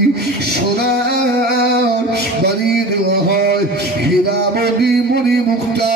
সোনার বানিয়ে দেওয়া হয়, হীরা মণি মণি মুক্তা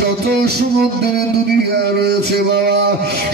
যত সমুদ্রের দুনিয়া রয়েছে বাবা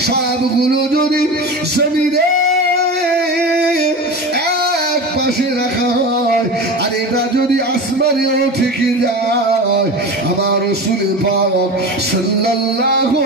সবগুলো যদি জমিনে এক পাশে রাখা হয় আর এটা যদি আসমানেও থেকে যায়, আমার রাসূল পাক সাল্লাল্লাহু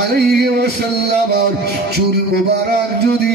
আলাইহি ওয়াসাল্লাম চুল মুবারক যদি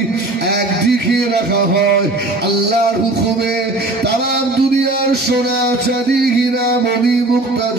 একদিকে রাখা হয়, আল্লাহর হুকুমে তামাম দুনিয়ার সোনা চাঁদি হীরা মণি মুক্তা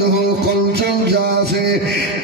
কঞ্চল যা আছে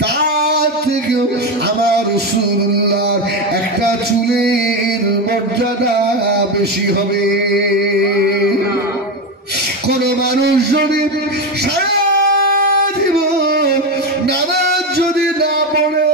তার থেকেও আমার রাসূলুল্লাহর একটা চুলের মর্যাদা বেশি হবে। কোন মানুষ যদি সারা জীবন নামাজ যদি না পড়ে,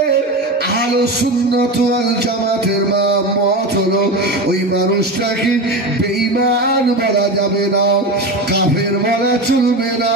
আহলে সুন্নাত ওয়াল জামাতের মত হলো ওই মানুষটাকে বেঈমান বলা যাবে না, কাফের বলা চলবে না।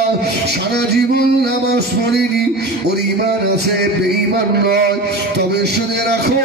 সারা জীবন নামাজ পড়েনি, ওর ঈমান আছে, বেঈমান নয়। তবে শুনে রাখো,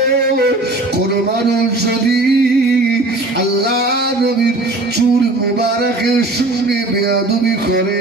কোন মানুষ যদি আল্লাহ নবীর চুল মুবারকের সঙ্গে বেয়াদবি করে,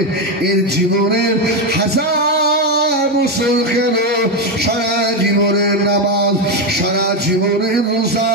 এর জীবনের হাজার বছর কেন, সারা জীবনের নামাজ, সারা জীবনের রোজা,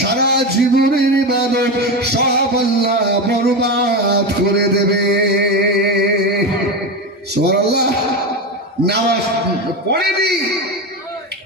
সারা জীবনের ইবাদত সব আল্লাহ বরবাদ করে দেবে। সুবহানাল্লাহ। নামাজ পড়েনি,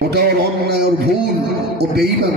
ওটা ওর অন্যায়, ওর ভুল, ও বেঈমান।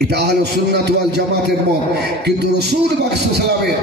এটা আহলে সুন্নাত ওয়াল জামাতের মত। কিন্তু রাসূল পাক সাল্লাল্লাহু আলাইহি ওয়াসাল্লামের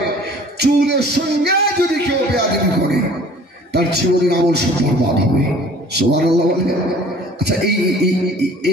চুলের সঙ্গে যদি কেউ বেয়াদবি করে, তার জীবনের আমল সব বরবাদ হবে। সুবহানাল্লাহ বলে। আচ্ছা,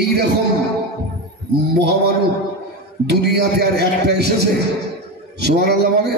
এই রকম মহামানব দুনিয়াতে আর একটা এসেছে? সুবহানাল্লাহ বলে।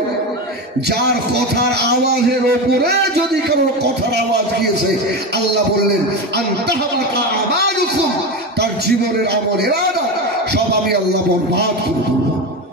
যার কথার আওয়াজের ওপরে যদি কারো কথার আওয়াজ গিয়েছে, আল্লাহ বললেন আনতাহাবাকা আমালুকুম, তার জীবনের আমল ইরাদা সব আমি আল্লাহ বরবাদ করে দেব।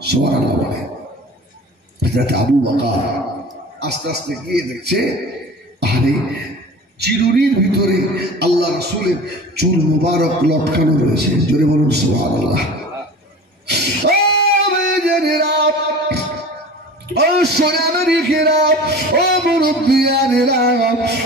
সুবহানাল্লাহ বলে। হযরত আবু বকর আস্তে আস্তে গিয়ে দেখছে, আরে চিরুনির ভিতরে আল্লাহ রাসূলের চুল মুবারক লটকানো রয়েছে। জোরে বলুন সুবহানাল্লাহ। ও সোনামারি খেরাম, ও মুরব্বিয়ানেরা,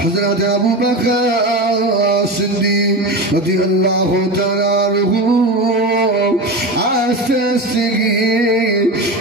হযরত আবু বকর সিদ্দিক রাদিয়াল্লাহু তাআলা আনহু আস্তে আস্তে গিয়ে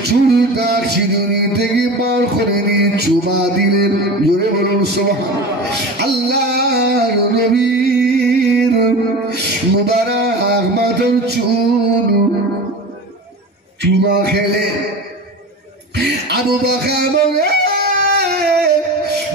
চুলটা চিরুনি থেকে বার করে নিয়ে চুমা দিলেন। জোরে বলুন সুবহানাল্লাহ। আল্লাহর নবীর মুবারক মাথার চুল চুমা খেলে আবু বকর বলে,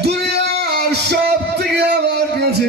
দুনিয়ার সব থেকে আমার কাছে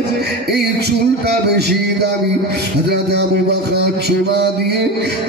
এই চুলটা বেশি দামি। হযরত আবু বকর চুমা দিয়ে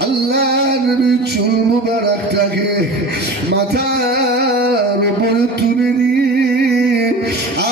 আল্লাহর নবীর চুল মুবারকটাকে মাথার উপরে তুলে নিয়ে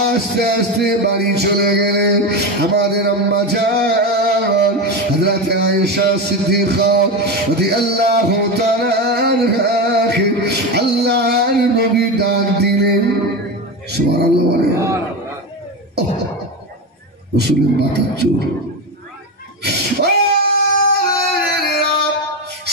আস্তে আস্তে বাড়ি চলে গেলেন। আমাদের আম্মা জান হযরত আয়েশা সিদ্দিকা রাদিয়াল্লাহু তাআলা আনহাকে আল্লাহর নবী ডাক দিলেন। সুবহানাল্লাহ বলে। রাসূলের মাথার চুল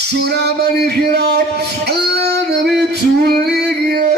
সুরামানি খেরাম, আল্লাহ নবী চুল নিয়ে গিয়ে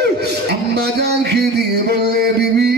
আম্মা জানকে দিয়ে বললে, বিবি,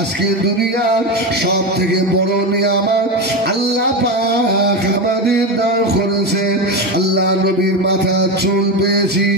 আজকে দুনিয়ার সব থেকে বড় নিয়ামত আল্লাহ পাক আমাদের দান করেছেন। আল্লাহ নবীর মাথার চুল পেয়েছি।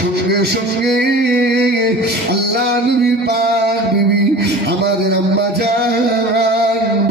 সঙ্গে সঙ্গে আল্লাহ নবীর পাক বিবি আমাদের আম্মা জান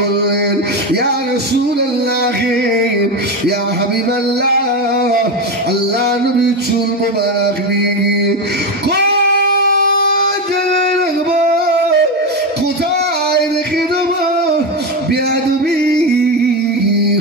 বললেন, ইয়া রাসূলুল্লাহ, ইয়া হাবিবাল্লাহ, আল্লাহ নবীর চুল মুবারক নিয়ে গিয়ে কোথায় রাখবো, কোথায় রেখে দেবো? বেয়াদবি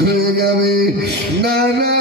হয়ে যাবে। না না,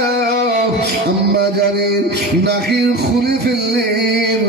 আম্মা জানেন নাকিল খুলে ফেললেন।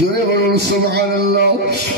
জোরে বলুন সুবহানাল্লাহ।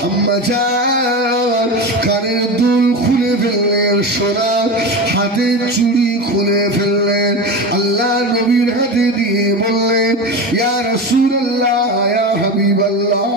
আম্মা জান কানের দুল খুলে ফেললেন, সোনার হাতের চুড়ি খুলে ফেললেন। আল্লাহ নবীর হাতে দিয়ে বললেন, ইয়া রাসূলুল্লাহ, ইয়া হাবিবাল্লাহ,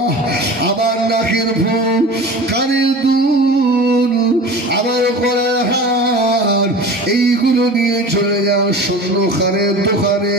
আমার নাকের ফুল, কানের দুল, আমার গলার হার, এইগুলো নিয়ে চলে যাও স্বর্ণকারের দোকানে।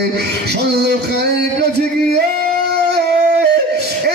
স্বর্ণকারের কাছে গিয়ে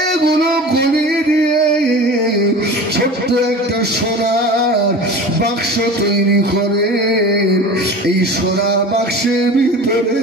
এগুলো গড়িয়ে দিয়ে ছোট্ট একটা সোনার বাক্স তৈরি করে, এই সোনার বাক্সের ভিতরে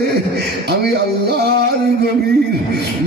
আমি আল্লাহর নবীর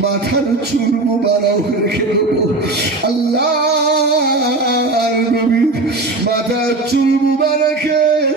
মাথার চুল মুবারক রেখে দেবো। আল্লাহর নবীর মাথার চুল মুবারকের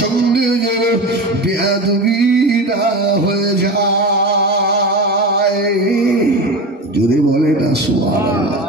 সঙ্গে যেন বেয়াদবি না হয়ে যায়। জোরে বলে না সুবহানাল্লাহ।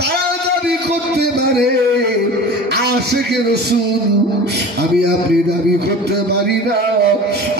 তারা দাবি করতে পারে আশিকে রাসূল, আমি আপনি দাবি করতে পারি না।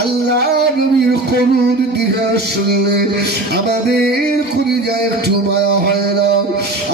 আল্লাহ নবীর করুণ ইতিহাস শুনলে আমাদের কলিজায় একটু মায়া হয় না,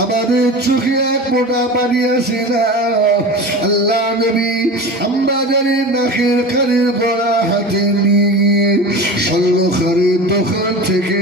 আমাদের চোখে এক ফোঁটা পানি আসে না। আল্লাহ নবী আম্মাজানের নাকের কানের গলা হাতে নিয়ে স্বর্ণকারের দোকান থেকে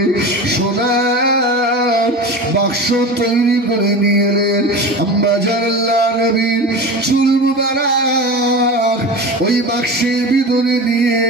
সোনার বাক্স তৈরি করে নিয়ে এলেন। আম্মাজান আল্লাহ নবীর চুল মুবারক ওই বাক্সের ভিতরে নিয়ে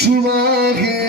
চুমাকে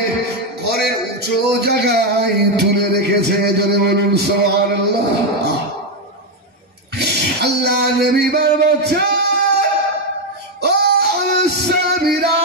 ঘরের উঁচু জায়গায় তুলে রেখেছে। জোরে বলুন সুবহানাল্লাহ। আল্লাহ নবী বাচ্চা ও সামিরা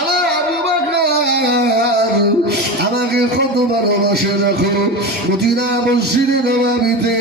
আমার আবু বকর আমাকে কত ভালোবাসে রাখো। মদিনা মসজিদে নববীতে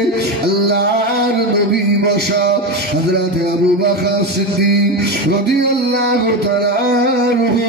আল্লাহর নবী বসা, হযরত আবু বকর সিদ্দিক রাদিয়াল্লাহু তাআলা আনহু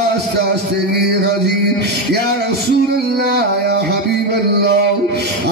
আস্তে আস্তে গিয়ে হাজির। ইয়া রাসূলুল্লাহ, ইয়া হাবিবাল্লাহ,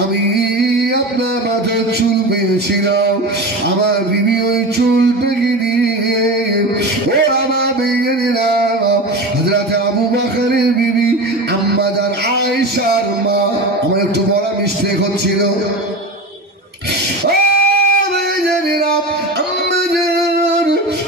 আমি আপনার মাথার চুল পেয়েছিলাম, আমার বিবি ওই চুলটাকে নিয়ে ওরা ভেঙে নিলাম। হযরত আবু বকরের বিবি আম্মাজান আয়েশার মা, আমার একটু বড় মিস্টেক হচ্ছিল,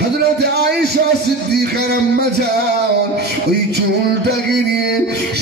হযরত আয়েশা সিদ্দিকার আম্মাজান ওই চুলটাকে নিয়ে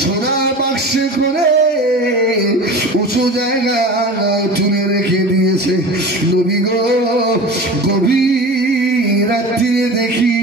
সোনার বাক্সে করে উঁচু জায়গায় তুলে রেখে দিয়েছে। নবী গো, গভীর রাত্রিরে দেখি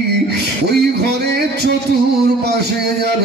ওই ঘরের চতুর্পাশে যেন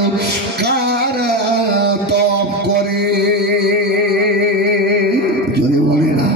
কারা তপ করে। জোরে বলে না।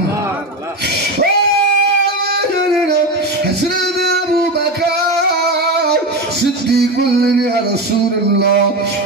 হযরত আবু বকর সিদ্দিক বললেন, ইয়া রাসূলুল্লাহ,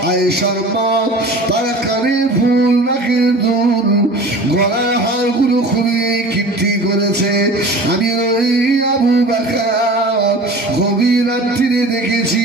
আয়েশার মা তার কানের ফুল, নাকের দুল, গলার হারগুলো খুলে কীর্তি করেছে। আমি ওই আবু বকর গভীর রাত্রিরে দেখেছি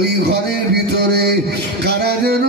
ওই ঘরের ভিতরে কারা যেন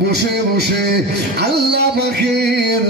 বসে বসে আল্লাহ পাকের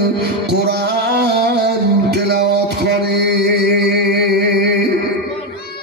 কোরআন তেলাওয়াত করে।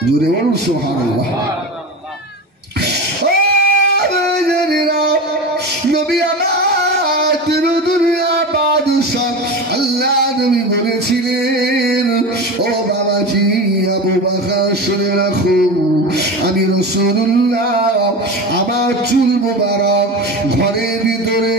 জোরে বলুন সুবহানাল্লাহ। নবী আমার দুনিয়া বাদশাহ আল্লাহ নবী বলেছিলেন, ও বাবাজি আবু বকর শুনে রাখো, আমি রাসূলুল্লাহ আমার চুল মুবারক ঘরের ভিতরে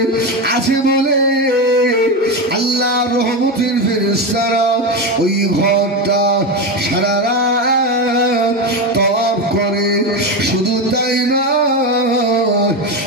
আছে বলে আল্লাহ রহমতের ফেরেশতারা ওই ঘরটা সারা রাত তওয়াফ করে। শুধু তাই না,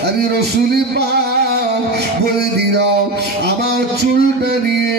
আমি রাসূল পাক বলে দিলাম আমার চুলটা নিয়ে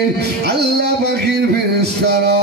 আল্লাহ পাকের ফেরেশতারা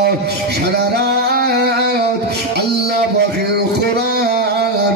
সারা রাত আল্লাহ পাকের কোরআন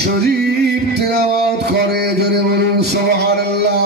শরীফ তেলাওয়াত করে। জোরে বলুন সুবহানাল্লাহ।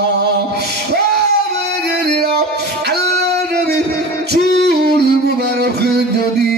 আল্লাহ নবীর চুল মুবারক যদি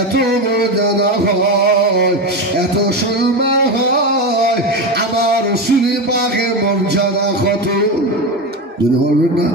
এত মর্যাদা হয়, এত সম্মান হয়, আমার রাসূল পাকের মর্যাদা কত? যদি বলবেন না,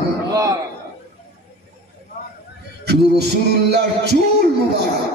শুধু রাসূলুল্লাহর চুল মুবারক,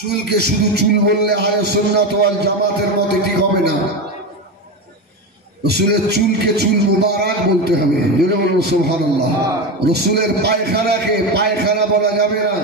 চুলকে শুধু চুল বললে আহলে সুন্নাত ওয়াল জামাতের মতে ঠিক হবে না। রাসূলের চুলকে চুল মুবারক বলতে হবে। জোরে বলুন সুবহানাল্লাহ। রাসূলের পায়খানাকে পায়খানা বলা যাবে না,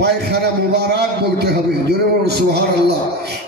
পায়খানা মুবারক বলতে হবে। জোরে বলুন সুবহানাল্লাহ।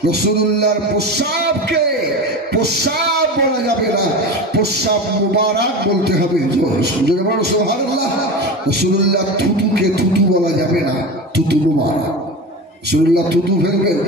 রাসূলুল্লাহর প্রস্রাবকে প্রস্রাব বলা যাবে না, প্রস্রাব মুবারক বলতে হবে। জোরে বলুন সুবহানাল্লাহ। রাসূলুল্লাহ থুতুকে থুতু বলা যাবে না, থুতু মুবারক। রাসূলুল্লাহ থুতু ফেলবেন,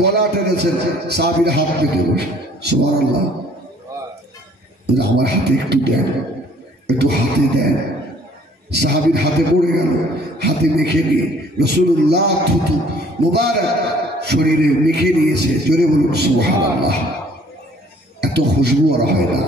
গলা টেনেছেন, সাহাবীরা হাত পেতে বসে সুবহানাল্লাহ। আমার হাতে একটু দেন, একটু হাতে দেন। সাহাবীর হাতে পড়ে গেল, হাতে মেখে নিয়ে রাসূলুল্লাহ থুতু মুবারক শরীরে মেখে নিয়েছে। জোরে বলুন সুবহানাল্লাহ। এত খুশবু আর হয় না।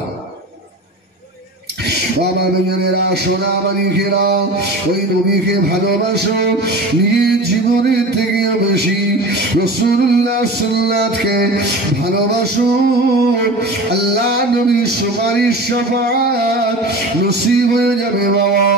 আমার ভাইয়েরা সোনামানিকেরা ওই নবীকে ভালোবাসো নিজের জীবনের থেকে বেশি রাসূলুল্লাহ সুন্নাতকে ভালোবাসো আল্লাহ নবীর সুপারিশ শাফাআত নসিব হয়ে যাবে বাবা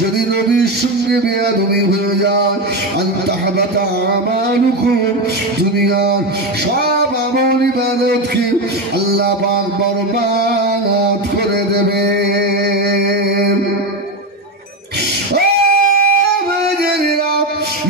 যদি নবীর সঙ্গে বেয়াদবি হয়ে যায় আনতাহবাতা আমালুকুম দুনিয়ার সব আমল ইবাদতকে আল্লাহ পাক বরবাদ করে দেবে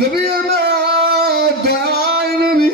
নবী আমার দয়ার নবী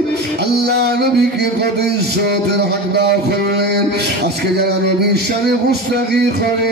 আল্লাহ নবীকে কত ইজ্জতের হকদার করলেন আজকে যারা নবীর শানে গুস্তাখি করে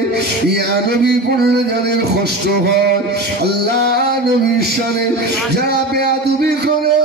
ইয়া নবী পড়লে যাদের কষ্ট হয় আল্লাহ নবীর শানে যারা বেয়াদবি করে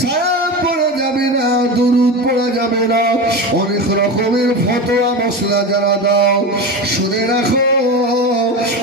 সালাম পড়া যাবে না দরুদ পড়া যাবে না অনেক রকমের ফতোয়া মশলা যারা দাও শুনে রাখো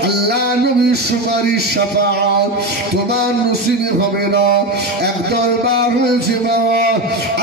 আল্লাহ নবীর সুপারিশ শাফাআত তোমার নসিবে হবে না একদল বার হয়েছে বাবা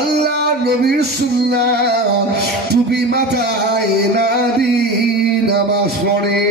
আল্লাহ নবীর সুন্নাত টুপি মাথায় না দিয়ে নামাজ পড়ে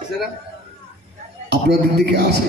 আছে না আপনাদের দিকে আছে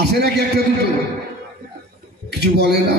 আছে নাকি একটা দুটো কিছু বলে না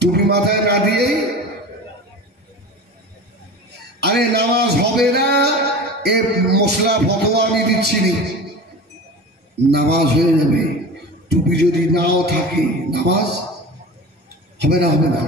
টুপি মাথায় না দিয়েই আরে নামাজ হবে না এ মশলা ফতোয়া আমি দিচ্ছি নি নামাজ হয়ে যাবে টুপি যদি নাও থাকে নামাজ হবে না হবে না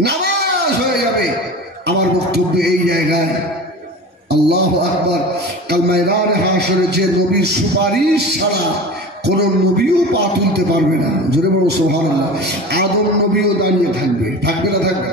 নামাজ হয়ে যাবে আমার বক্তব্য এই জায়গায় আল্লাহু আকবার কাল ময়দানে হাশরে যে নবীর সুপারিশ ছাড়া কোন নবীও পা তুলতে পারবে না জোরে বলো সুবহানাল্লাহ আদম নবীও দাঁড়িয়ে থাকবে থাকবে না থাকবে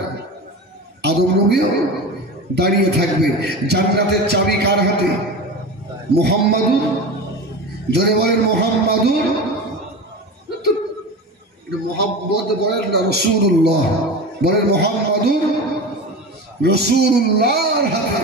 আদম নবীও দাঁড়িয়ে থাকবে জান্নাতের চাবি কার হাতে মুহাম্মাদুর জোরে বলেন মুহাম্মাদুর মুহাম্মদ বলেন না রাসূলুল্লাহ বলেন মুহাম্মাদুর রাসূলুল্লাহর হাতে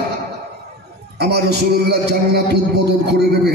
আমার রাসূলুল্লাহ জান্নাত উদ্বোধন করে দেবে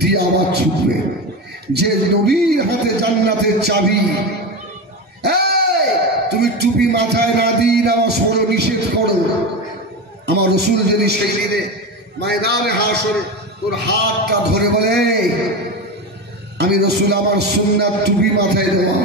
দিয়ে আবার ছুটবে যে নবীর হাতে জান্নাতের চাবি তুমি টুপি মাথায় না দিয়ে নামাজ পড়ো নিষেধ করো আমার রাসূল যদি সেই দিনে ময়দানে হাশরে তোর হাতটা ধরে বলে আমি রাসূল আমার সুন্নাত টুপি মাথায় দেওয়া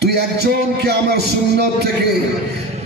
তুই একজনকে আমার সুন্নাত থেকে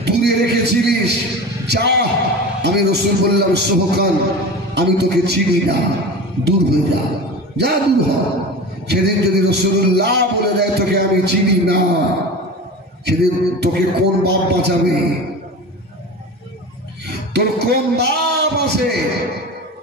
দূরে রেখেছিলিস যা আমি রাসূল বললাম সুবহান আমি তোকে চিনি না দূর হয়ে যা যা দূর হ সেদিন যদি রাসূলুল্লাহ বলে দেয় তোকে আমি চিনি না সেদিন তোকে কোন বাপ বাঁচাবে তোর কোন বাপ আছে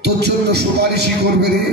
তোর জন্য সুপারিশি করবে রে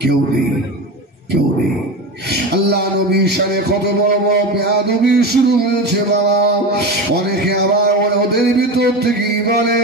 কেউ নেই কেউ নেই আল্লাহ নবীর শানে কত বড় বড় বেয়াদবি শুরু হয়েছে বাবা অনেকে আবার ওদের ভিতর থেকেই বলে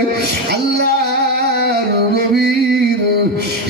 আল্লাহর নবীর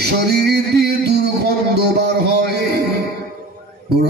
শরীর দিয়ে দুর্গন্ধ বার হয়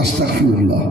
আস্তাগফিরুল্লাহ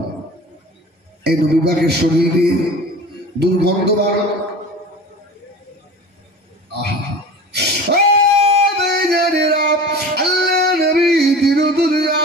এই নবী পাকের শরীর দিয়ে দুর্গন্ধ বার আল্লাহ নবী দিন দুনিয়া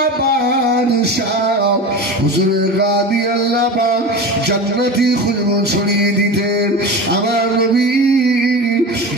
হুজুরের গা দিয়ে আল্লাহ পাক জান্নাতি খুশবু ছড়িয়ে দিতেন আমার নবী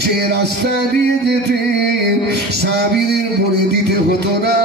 যে রাস্তা দিয়ে যেতেন সাহাবীদের বলে দিতে হতো না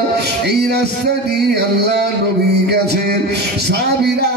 এই রাস্তা দিয়ে আল্লাহ নবী গেছেন সাহাবীরা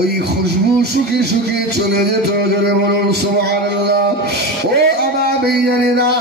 ওই খুশবু শুকে শুকে চলে যেত জোরে বলুন সুবহানাল্লাহ ও আমার ভাইজানেরা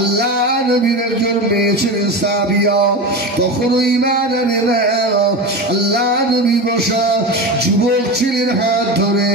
আল্লাহ নবীর একজন মেয়ে ছিলেন সাবিয়া কখনো ঈমান আনে না আল্লাহ নবী বসা যুবক ছিলেন হাত ধরে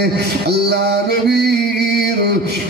আল্লাহ নবীর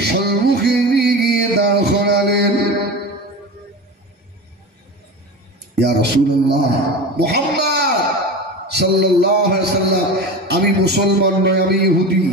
সম্মুখে নিয়ে গিয়ে দাঁড় করালেন ইয়া রাসূলুল্লাহ মুহাম্মদ সাল্লাল্লাহু আলাইহি ওয়াসাল্লাম আমি মুসলমান নই আমি ইহুদি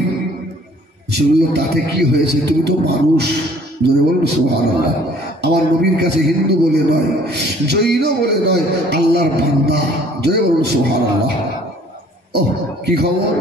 রাসূলুল্লাহ তাতে কি হয়েছে তুমি তো মানুষ জোরে বলুন সুবহানাল্লাহ আমার নবীর কাছে হিন্দু বলে নয় জৈন বলে নয় আল্লাহর বান্দা জোরে বলুন সুবহানাল্লাহ ও কি খবর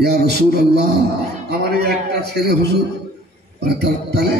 ইয়া রাসূলুল্লাহ আমার এই একটা ছেলে হুজুর তাহলে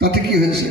তাতে কি হয়েছে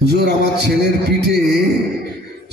হুজুর আমার ছেলের পিঠে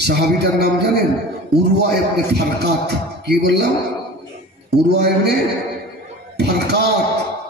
সাহাবীটার নাম জানেন উরওয়া ইবনে ফারকাত কি বললাম উরওয়া ইবনে ফারকাত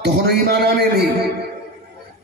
তখনও ঈমান আনেনি।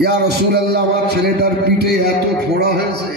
ইয়া রাসূলুল্লাহ, আমার ছেলেটার পিঠে এত ফোড়া হয়েছে,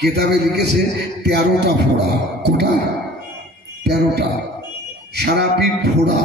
কিতাবে লিখেছে 13টা ফোড়া। কোটা? 13টা, সারা পিঠ ফোড়া।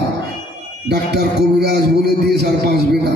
ডাক্তার কবিরাজ বলে দিয়েছে আর বাঁচবে না,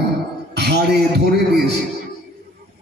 হাড়ে ধরে নিয়েছে।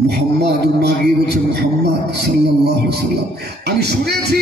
মুহাম্মদ মাগিয়ে বলছে, মুহাম্মদ সাল্লাল্লাহু আলাইহি সাল্লাম, আমি শুনেছি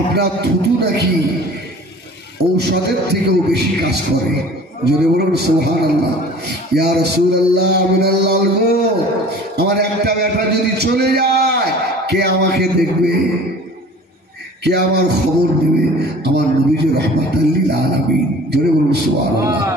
আপনার থুতু নাকি ঔষধের থেকেও বেশি কাজ করে। যদি বলুন সুবহানাল্লাহ। ইয়া রাসূলুল্লাহ, আমিনাল্লাহ গো, আমার একটা ব্যাটা যদি চলে যায়, কে আমাকে দেখবে? কে আমার খবর দেবে? আমার নবীজি রাহমাতাল লিল আলামিন। জোরে বলুন সুবহানাল্লাহ।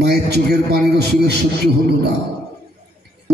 মায়ের চোখের পানি রাসূলের সহ্য হলো না।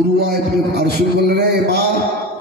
উরওয়া ইবনে রাসূল বললেন, রে মা,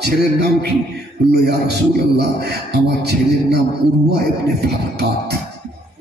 ছেলের নাম কি? বলল, ইয়া রাসূলুল্লাহ, আমার ছেলের নাম উরওয়া ইবনে ফারকাত।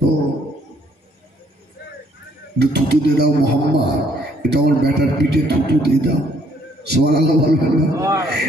ও, থুতু দিয়ে দাও মুহাম্মদ, এটা আমার বেটার পিঠে থুতু দিয়ে দাও। সুবহানাল্লাহ বলবেন না?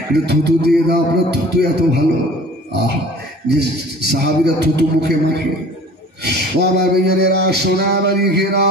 এটা থুতু দিয়ে দাও, আপনার থুতু এত ভালো। যে সাহাবীরা থুতু মুখে মাখে। ও আমার ভাইয়েরা, সোনা বাড়িঘেরা,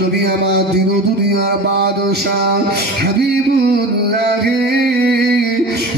নবী আমার দিন দুনিয়ার বাদশাহ হাবিবুল্লাহ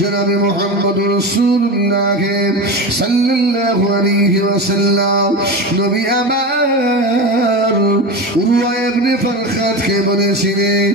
জনাবে মুহাম্মদ রাসূলুল্লাহ সাল্লাল্লাহু আলাইহি ওয়াসাল্লাম নবী আমার উরওয়া ইবনে ফারকাতকে বলেছিলেন,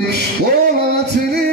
ও বাবা ছেলে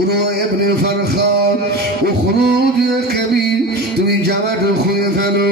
উরওয়া ইবনে ফারকাত, উখরুজ ইয়া কবির, তুমি জামাটা খুলে ফেলো।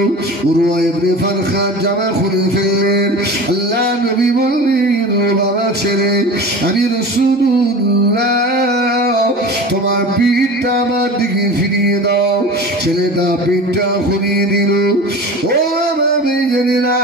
উরওয়া ইবনে ফারকাত জামা খুলে ফেললেন। আল্লাহ নবী বললেন, বাবা ছেলে, আমি রাসূলুল্লাহ, তোমার পিঠটা আমার দিকে ফিরিয়ে দাও। ছেলেটা পিঠটা ঘুরিয়ে দিল। ও আমার বেজেরা,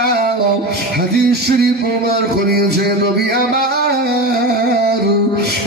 হাদিস শরীফ প্রমাণ করিয়েছে, নবী আমার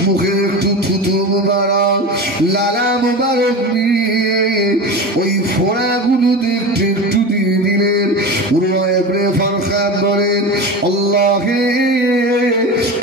মুখের একটু থুতু মুবারক, লালা মুবারক নিয়ে ওই ফোড়াগুলো দেখতে একটু দিয়ে দিলেন। উরওয়া ইবনে ফারকাত বলেন,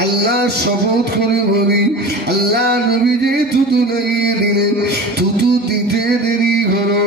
আল্লাহ শপথ করে বলি, আল্লাহ নবী যে থুতু লাগিয়ে দিলেন, থুতু দিতে দেরি হলো,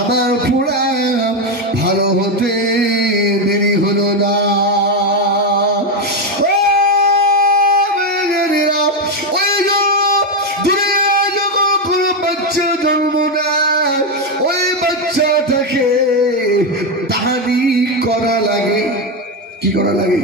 আমার ফোড়া ভালো হতে দেরি হলো না। কি করা লাগে?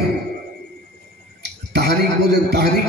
তাহরিক বোঝেন? তাহরিক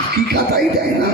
আকিকা তাই দেয় না।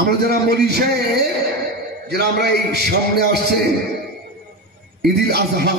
আমরা যারা বলি সে যারা আমরা এই সামনে আসছে ঈদুল আজহা,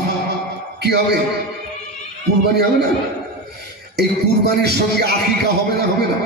কি হবে? কুরবানি হবে না? এই কুরবানির সঙ্গে আকিকা হবে না? হবে না?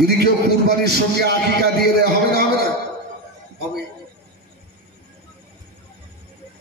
যদি কেউ কুরবানির সঙ্গে আকিকা দিয়ে দেয়, হবে না? হবে না? হবে।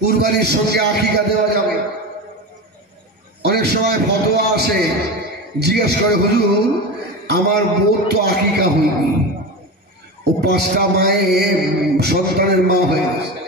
কুরবানির সঙ্গে আকিকা দেওয়া যাবে। অনেক সময় ফতোয়া আসে, জিজ্ঞেস করে, হুজুর আমার বোন তো আকিকা হয়নি, ও 5টা মায়ের সন্তানের মা হয়ে গেছে,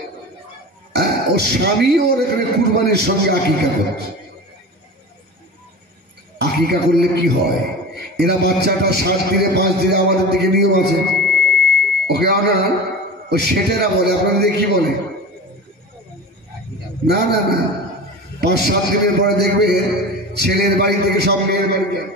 ও স্বামী ওর এখানে কুরবানির সঙ্গে আকিকা করছে। আকিকা করলে কি হয়? এরা বাচ্চাটা 7 দিনে 5 দিনে আমাদের দিকে নিয়ম আছে, ওকে আমরা ওই সেটেরা বলে, আপনাদের কি বলে? না না না, 5-7 দিনের পরে দেখবে ছেলের বাড়ি থেকে সব মেয়ের বাড়ি যায়,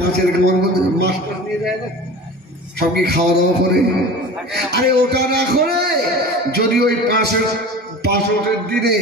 পাঁচের গাওয়ার মধ্যে মাস্টার নিয়ে যায় না, সব কি খাওয়া দাওয়া করে? আরে ওটা না করে যদি ওই 5 দিনে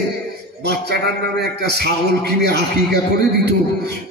বাচ্চাটার নামে একটা ছাগল কিনে আকিকা করে দিত,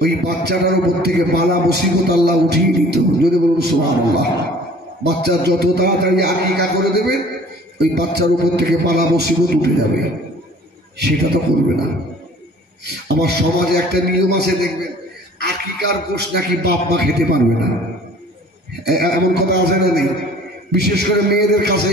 ওই বাচ্চাটার উপর থেকে বালা মুসিবত আল্লাহ উঠিয়ে দিত। যদি বলুন সুবহানাল্লাহ। বাচ্চা যত তাড়াতাড়ি আকিকা করে দেবেন, ওই বাচ্চার উপর থেকে বালা মুসিবত উঠে যাবে। সেটা তো করবে না। আমার সমাজে একটা নিয়ম আছে, দেখবেন আকিকার গোশত নাকি বাপ মা খেতে পারবে না, এমন কথা আছে না? নেই? বিশেষ করে মেয়েদের কাছে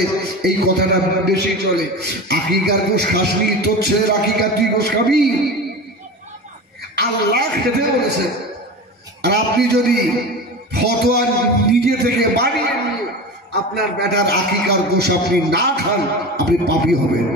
এই কথাটা বেশি চলে। আকিকার গোশত খাসনি, তোর ছেলের আকিকার তুই গোশত খাবি? আল্লাহ খেতে বলেছে। আর আপনি যদি ফতোয়া নিজে থেকে বানিয়ে নিয়ে আপনার বেটার আকিকার গোশত আপনি না খান, আপনি পাপী হবেন।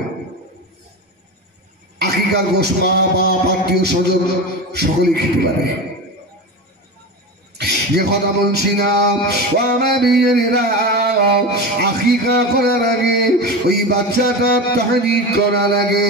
আকিকার গোশত মা বাপ আত্মীয় স্বজন সকলেই খেতে পারে। যে কথা বলছি না ও আমার বিয়েরা, আকিকা করার আগে ওই বাচ্চাটা তাহনিক করার আগে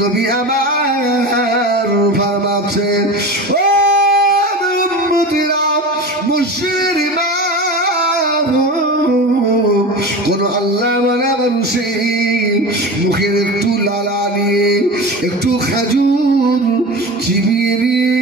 নবী আমার ফরমাচ্ছেন, ও আমার উম্মতিরা, মুশরিকা কোন আল্লাহ ওয়ালা মানুষের মুখের একটু লালা নিয়ে একটু খাজুর চিবিয়ে নিয়ে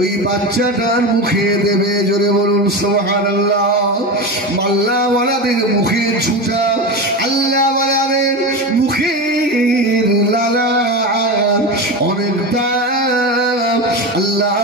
ওই বাচ্চাটার মুখে দেবে। জোরে বলুন সুবহানাল্লাহ। আল্লাহ ওয়ালাদের মুখে ঝুঁটা, আল্লাহ ওয়ালাদের মুখের লালা অনেক দাম। আল্লাহ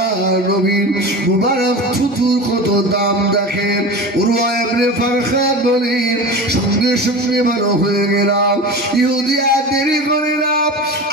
নবীর মুবারক থুতুর কত দাম দেখেন। উরওয়া ইবনে ফারখাদ বলেন, সঙ্গে সঙ্গে ভালো হয়ে গেলাম। ইহুদি আর দেরি করে না,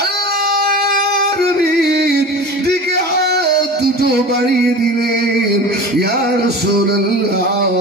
আল্লাহ নবীর দিকে হাত দুটো বাড়িয়ে দিলেন। ইয়া রাসূলুল্লাহ,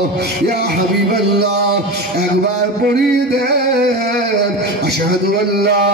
ইয়া হাবিবাল্লাহ, একবার পড়িয়ে দেন আশহাদু আল্লা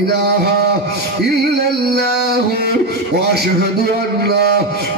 ইলাহা ইল্লাল্লাহ ওয়া আশহাদু আন্না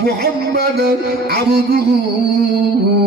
মুহাম্মাদান আবদুহু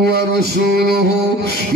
ওয়া রাসূলুহু।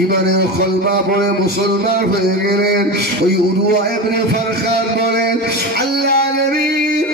ইমানের কলমা পড়ে মুসলমান হয়ে গেলেন। ওই উরওয়া ইবনে ফারখাদ বলেন, আল্লাহ নবীর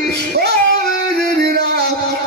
ও নবীরা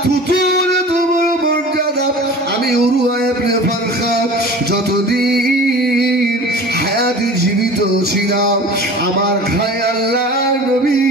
ফুতুর তোমার মর্যাদা আমি উরওয়া ইবনে ফারখাদ যতদিন হায়াতে জীবিত ছিলাম আমার খায় আল্লাহ নবী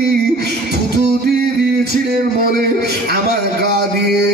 থুতু দিয়ে দিয়েছিলেন বলে আমার গা দিয়ে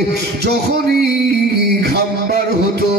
যখনই ঘামবার হতো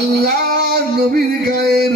আল্লাহ নবীর গায়ের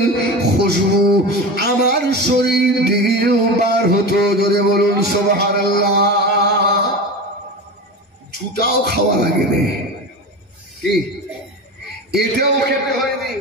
খুশবু আমার শরীর দিয়েও বার হতো। জোরে বলুন সুবহানাল্লাহ। ঝুটাও খাওয়া লাগে রে, কি এটাও খেতে হয়নি,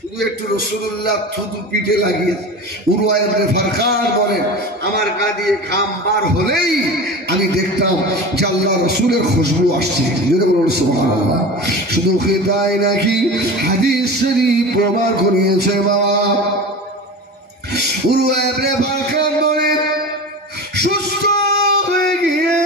শুধু একটু রাসূলুল্লাহ থুতু পিঠে লাগিয়ে। উরওয়া ইবনে ফারখাদ বলেন, আমার গা দিয়ে ঘাম বার হলেই আমি দেখতাম যে আল্লাহ রাসূলের খুশবু আসছে। জোরে বলুন সুবহানাল্লাহ। শুধু তাই নাকি, হাদিস শরীফ প্রমাণ করিয়েছে বাবা। উরওয়া ইবনে ফারখাদ বলেন, সুস্থ হয়ে গিয়ে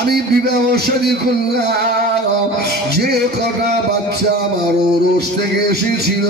আমি বিবাহ শাদী করলাম। যে কটা বাচ্চা আমার ওরস থেকে এসেছিল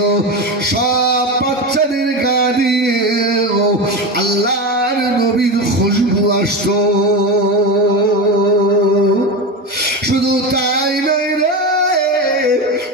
সব বাচ্চাদের গা দিয়ে আল্লাহর নবীর খুশবু আসতো। শুধু তাই নাই রে,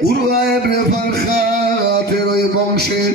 উরওয়া ইবনে ফারখাদের ওই বংশের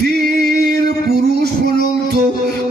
3 পুরুষ পর্যন্ত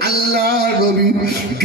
আল্লাহ নবী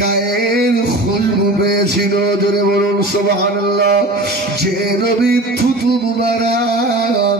গায়ের খুশবু পেয়েছিল। জোরে বলুন সুবহানাল্লাহ। যে নবীর থুতু মুবারক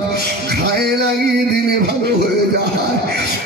গায়ে লাগিয়ে দিলে ভালো হয়ে যায়,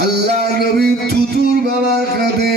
আল্লাহ নবীর থুতুর বারাকাতে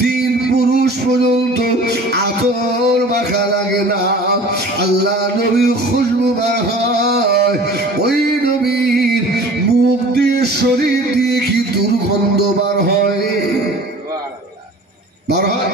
3 পুরুষ পর্যন্ত আতর মাখা লাগে না, আল্লাহ নবীর খুশবু বার হয়। ওই নবীর মুখ দিয়ে শরীর দিয়ে কি দুর্গন্ধ বার হয়, বার হয়।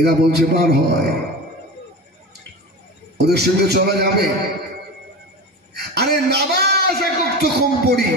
এরা বলছে বার হয়, ওদের সঙ্গে চলা যাবে? আরে নামাজ একক তো কম পড়ি,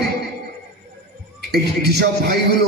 যেসব ভাইগুলো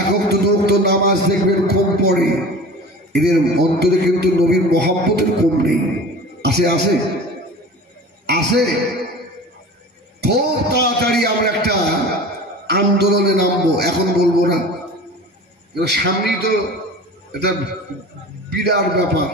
একক তো নামাজ দেখবেন কম পড়ে, এদের অন্তরে কিন্তু নবীর মহব্বতের কম নেই। আসে আসে আসে। খুব তাড়াতাড়ি আমরা একটা আন্দোলনে নামবো, এখন বলবো না, সামনেই তো এটা বিরাট ব্যাপার।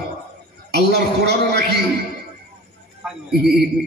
আল্লাহর কোরআনও নাকি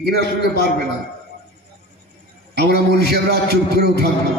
এরা শুনতে পারবে না, আমরা মৌলভী সাহেবরা চুপ করেও থাকবো।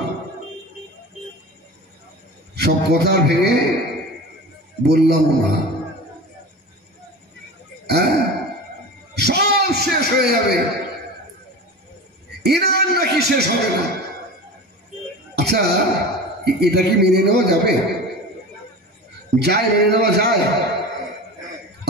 সব কথা ভেঙে বললাম না, হ্যাঁ সব শেষ হয়ে যাবে, ইরান নাকি শেষ হবে না। আচ্ছা এটা কি মেনে নেওয়া যাবে? যায়, মেনে নেওয়া যায়?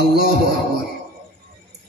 আল্লাহু আকবার।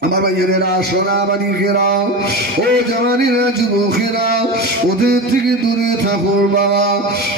আমার ভাইয়েরা, সোনা বাড়িকেরা, ও জামানিরা, যুবকেরা, ওদের থেকে দূরে থাকুন বাবা।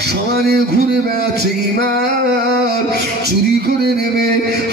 সমাজে ঘুরে বেড়াচ্ছে ইমান, চুরি করে নেবে,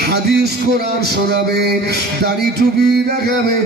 হাদিস কোরআন শোনাবে, দাড়ি টুপি দেখাবে,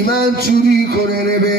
ইমান চুরি করে নেবে।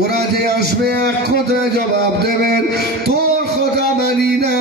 ওরা যে আসবে এক কথায় জবাব দেবেন, তোর কথা মানি না,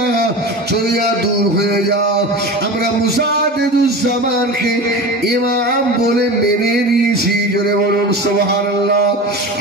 চলিয়া দূর হয়ে যাও। আমরা মুসা ওয়াহিদুজ্জামানকে ইমাম বলে মেনে নিয়েছি। জোরে বলুন সুবহানাল্লাহ।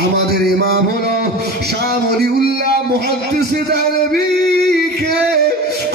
আমাদের ইমাম হলো শাহ ওলিউল্লাহ মুহাদ্দিস দেহলভীকে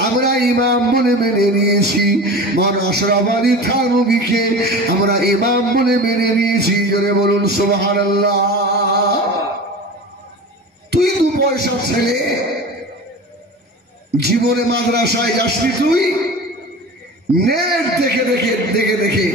আমরা ইমাম বলে মেনে নিয়েছি। মাওলানা আশরাফ আলী থানভীকে আমরা ইমাম বলে মেনে নিয়েছি। জোরে বলুন সুবহানাল্লাহ। তুই 2 পয়সার ছেলে, জীবনে মাদ্রাসায় যাসনি, তুই নেট দেখে দেখে দেখে দেখে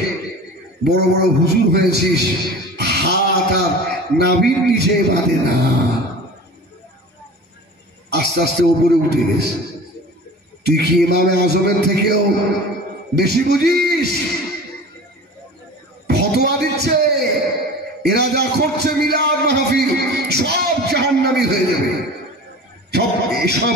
বড় বড় হুজুর হয়েছিস, হাত আর নাভির নিচে বাঁধে না, আস্তে আস্তে উপরে উঠে গেছে। তুই কি ইমামে আজমের থেকেও বেশি বুঝিস? ফতোয়া দিচ্ছে, এরা যা করছে মিলাদ মাহফিল সব জাহান্নামী হয়ে যাবে, সব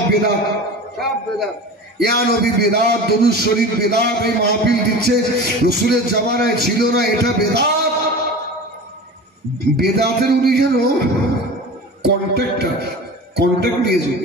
বেদাত, সব বেদাত। ইয়া নবী বেদাত, দরুদ শরীফ বেদাত, এই মাহফিল দিচ্ছে রাসূলের জামানায় ছিল না, এটা বেদাত। বেদাতের উনি যেন কন্ট্রাক্ট নিয়েছে।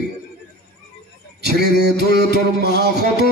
ছেলে রে, তোর মা কত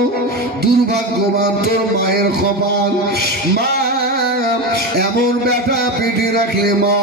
দুর্ভাগ্যবান, তোর মায়ের কপাল। মা এমন বেটা পেটে রাখলে মা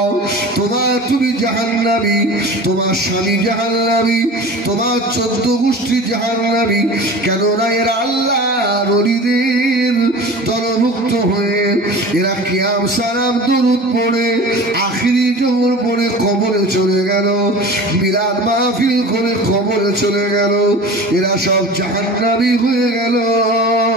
তুমি জাহান্নামী, তোমার স্বামী জাহান্নামী, তোমার 14 গোষ্ঠী জাহান্নামী। কেননা এরা আল্লাহর ওলিদের দলমুক্ত হয়ে এরা কিয়াম সালাম দুরূদ পড়ে আখিরি জোহর পড়ে কবরে চলে গেল, মিলাদ মাহফিল করে কবরে চলে গেল, এরা সব জাহান্নামী হয়ে গেল।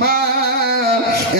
মা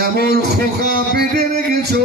এমন খোকা পেটে রেখেছো,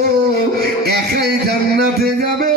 একাই জান্নাতে যাবে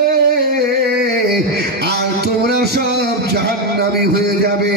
আর তোমরা সব জাহান্নামী হয়ে যাবে।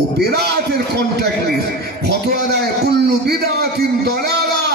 ও বিরাটের কন্ট্রাক্ট লিস্ট, ফতোয়া দেয় কুল্লু বিদআতিন দালালা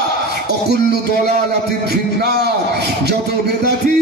ও কুল্লু দালালাতিন ফিন্নার। যত বেদাতি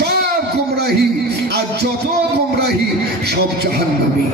সব গোমরাহি, আর যত গোমরাহি সব জাহান্নামী।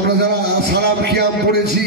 আমরা যারা সালাম কিয়াম পড়েছি,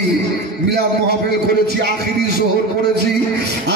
মিলাদ মাহফিল করেছি, আখিরি জোহর পড়েছি,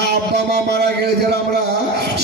আব্বা মা মারা গেলে যারা আমরা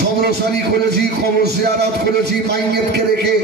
সমরসানি করেছি, কবর জিয়ারত করেছি, মাইয়েতকে রেখে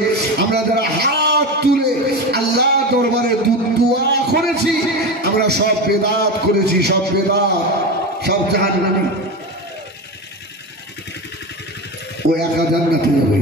আমরা যারা হাত তুলে আল্লাহ দরবারে দোয়া করেছি, আমরা সব বেদাত করেছি, সব বেদাত, সব জাহান্নামী। ও একা জান্নাতে যাবে।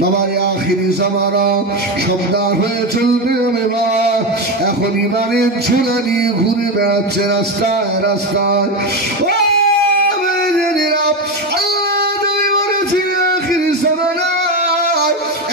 বাবার আখিরি জামানা সন্তান হয়ে চলবে মা, এখন ইমানের ঝুলা নিয়ে ঘুরে বেড়াচ্ছে রাস্তায় রাস্তায়।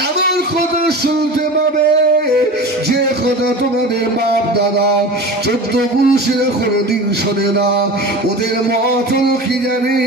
এমন কথা শুনতে পাবে যে কথা তোমাদের বাপ দাদা 14 পুরুষের কোনোদিন শোনে না। ওদের মত হলো কি জানি,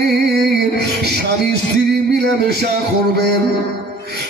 স্বামী স্ত্রী মিলামেশা করবেন,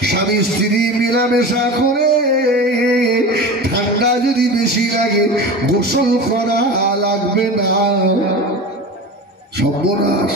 স্বামী স্ত্রী মিলামেশা করে ঠান্ডা যদি বেশি লাগে গোসল করা লাগবে না। সর্বনাশ।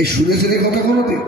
এই শুনেছেন কথা কোনোদিন?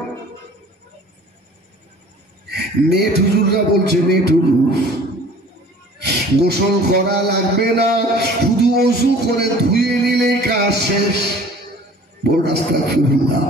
নেট হুজুররা বলছে, নেট হুজুর গোসল করা লাগবে না, শুধু ওযু করে ধুয়ে নিলেই কাজ শেষ। বড় রাস্তা ফিরুল্লাহ।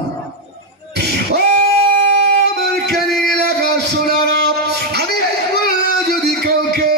আমি যদি কাউকে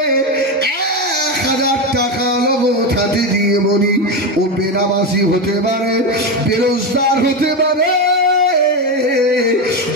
1000 টাকা নগদ হাতে দিয়ে বলি, ও বেনামাজি হতে পারে, বেরোজগার হতে পারে,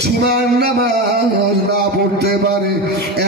জুমার নামাজ না পড়তে পারে,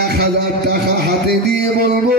1000 টাকা হাতে দিয়ে বলবো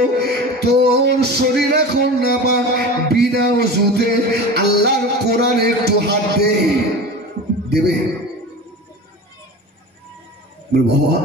তোর শরীর এখন না পা, বিনা ওযুতে আল্লাহর কোরআনে একটু হাত দে, দেবে? বাবা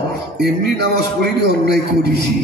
এমনি নামাজ পড়িনি, অন্যায় করেছি,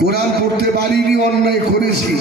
কোরআন পড়তে পারিনি, অন্যায় করেছি,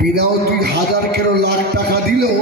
বিনা 2000 কেন লাখ টাকা দিলেও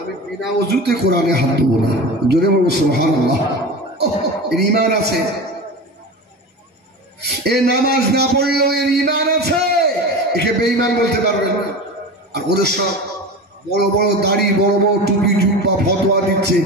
আমি বিনা ওযুতে কোরআনে হাত দেবো না। জোরে বলবো সুবহানাল্লাহ। এর ঈমান আছে, এ নামাজ না পড়লেও এর ঈমান আছে, একে বেঈমান বলতে পারবে না। আর ওদের সব বড় বড় দাড়ি, বড় বড় টুপি জুব্বা ফতোয়া দিচ্ছে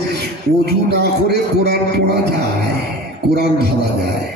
ওযু না করে কোরআন পড়া যায়, কোরআন ধরা যায়।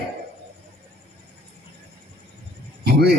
হবে?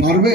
পারবে?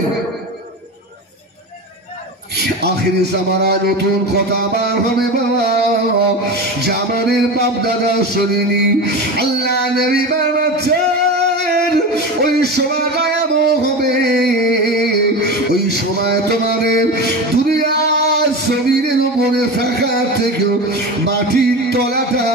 আখিরি জামানায় নতুন কথা বার হবে বাবা, জামানের বাপ দাদা শুনিনি। আল্লাহ নবী বানাচ্ছে ওই সময়টা এমন হবে, ওই সময় তোমাদের দুনিয়ার জমিনের উপরে থাকার থেকেও মাটির তলাটা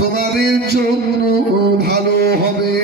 তোমাদের জন্য ভালো হবে।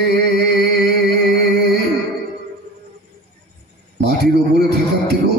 মাটির উপরে থাকার থেকেও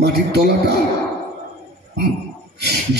মাটির তলাটা,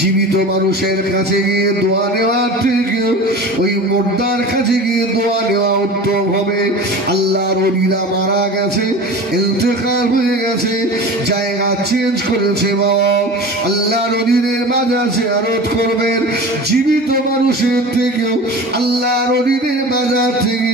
জীবিত মানুষের কাছে গিয়ে দোয়া নেওয়ার থেকে ওই মুর্দার কাছে গিয়ে দোয়া নেওয়া উত্তম হবে। আল্লাহর ওলিরা মারা গেছে, ইন্তেকাল হয়ে গেছে, জায়গা চেঞ্জ করেছে, বাবা আল্লাহর ওলিদের মাজার জিয়ারত করবেন। জীবিত মানুষের থেকেও আল্লাহর ওলিদের মাজার থেকে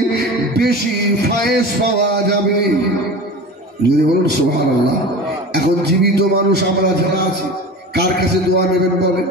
বেশি ফায়েজ পাওয়া যাবে। যদি বলুন সুবহানাল্লাহ। এখন জীবিত মানুষ আমরা যারা আছি কার কাছে দোয়া নেবেন বলেন?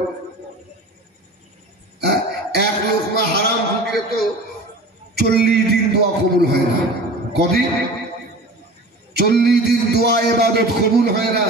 এক লোকমা হারাম ফুকিরে তো 40 দিন দোয়া কবুল হয় না। কদিন? 40 দিন দোয়া ইবাদত কবুল হয় না।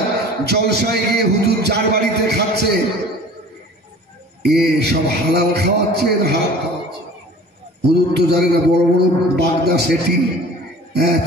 জলসায় গিয়ে হুজুর যার বাড়িতে খাচ্ছে, এ সব হালাল খাওয়াচ্ছে, হারাম খাওয়াচ্ছে। হুজুর তো জানে না বড় বড় বাগদা সেটি,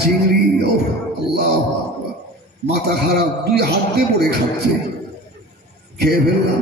চিংড়ি, ও আল্লাহ, মাথা খারাপ, 2 হাত দিয়ে পড়ে খাচ্ছে। খেয়ে ফেললাম।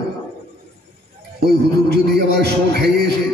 ওই হুজুর যদি আমার শো খাইয়ে এসে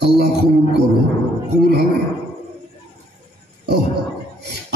আল্লাহ কবুল করো, কবুল হবে? ও,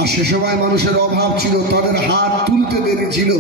আর সে সময় মানুষের অভাব ছিল, তাদের হাত তুলতে দেরি ছিল,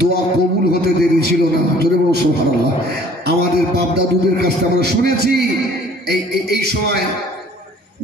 দোয়া কবুল হতে দেরি ছিল না। জোরে বলো সুবহানাল্লাহ। আমাদের বাপ দাদুদের কাছ থেকে আমরা শুনেছি এই সময়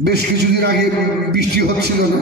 বেশ কিছুদিন আগে বৃষ্টি হচ্ছিল না,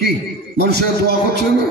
কি মানুষেরা দোয়া করছিল না?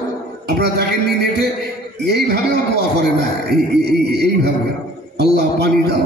আপনারা দেখেননি নেটে? এইভাবেও দোয়া করে না, এইভাবে আল্লাহ পানি দাও,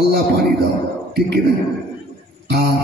আল্লাহ পানি দাও, ঠিক কিনা? আর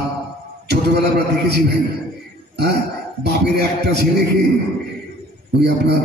ছোটবেলা আমরা দেখেছি ভাই, বাপের একটা ছেলেকে ওই আপনার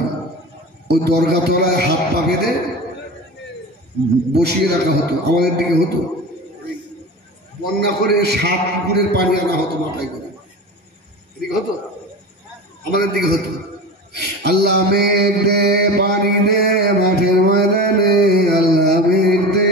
ওই দরগা তলায় হাত পা বেঁধে বসিয়ে রাখা হতো। আমাদের দিকে হতো, বন্যা করে 7 পুকুরের পানি আনা হতো মাথায় করে, এদিকে হতো, আমাদের দিকে হতো। আল্লাহ মেঘ দে, পানি দে মাঠের ময়দানে, আল্লাহ মেঘ দে,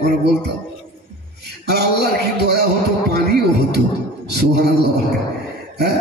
আমরা বলতাম। আর আল্লাহর কি দয়া হতো, পানিও হতো। সুবহানাল্লাহ। হ্যাঁ,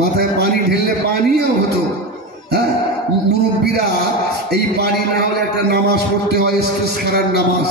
মাথায় পানি ঢেললে পানিও হতো। হ্যাঁ, মুরব্বীরা এই পানি না হলে একটা নামাজ পড়তে হয়, ইস্তেসকার নামাজ,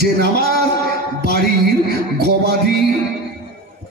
যে নামাজ বাড়ির গবাদি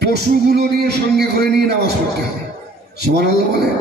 পশুগুলো নিয়ে সঙ্গে করে নিয়ে নামাজ পড়তে হয়। সুবহানাল্লাহ বলে।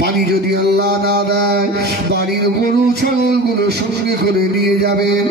পানি যদি আল্লাহ না দেয়, বাড়ির গরু ছাগলগুলো সঙ্গে করে নিয়ে যাবেন।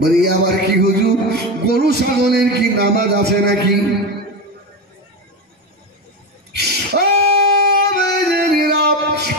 বলি আবার কি হুজুর, গরু ছাগলের কি নামাজ আছে নাকি?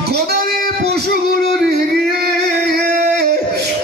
গবাদি পশুগুলো নিয়ে গিয়ে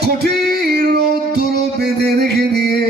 কঠিন রোদ্দুর বেঁধে রেখে দিয়ে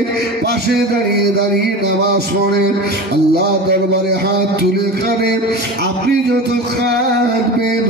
পাশে দাঁড়িয়ে দাঁড়িয়ে নামাজ পড়েন, আল্লাহ দরবারে হাত তুলে কাঁদেন। আপনি যত কাঁদবেন,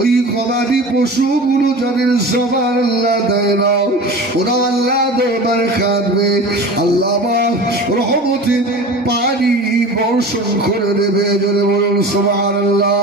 ওই গবাদি পশুগুলো যাদের জবান আল্লাহ দেয় না, ওরা আল্লাহ দরবারে কাঁদবে, আল্লাহ রহমতে পানি বর্ষণ করে দেবে। জোরে বলুন সুবহানাল্লাহ।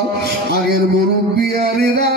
আগের মুরব্বিয়ানেরা,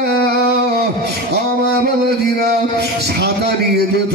আমার বাবাজিরা সাদা নিয়ে যেত,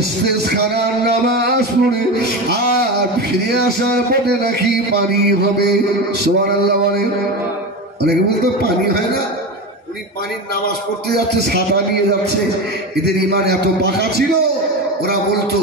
ইস্তেসকার নামাজ পড়ে আর ফিরে আসার পথে নাকি পানি হবে। সুবহানাল্লাহ বলেন। অনেকে বলতো পানি হয় না, উনি পানির নামাজ পড়তে যাচ্ছে, সাদা নিয়ে যাচ্ছে। এদের ইমান এত পাকা ছিল, ওরা বলতো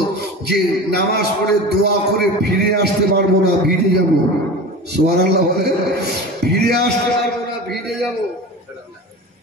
যে নামাজ পড়ে দোয়া করে ফিরে আসতে পারবো না, ভিজে যাবো। সুবহানাল্লাহ বলে, ফিরে আসতে পারবো না, ভিজে যাবো।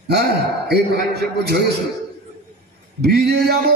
হ্যাঁ, এই মানুষের বোঝা হয়েছে, ভিজে যাব।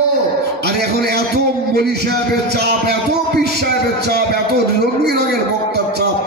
আর এখন এত মলি সাহেবের চাপ, এত পীর সাহেবের চাপ, এত রঙি রঙের বক্তার চাপ,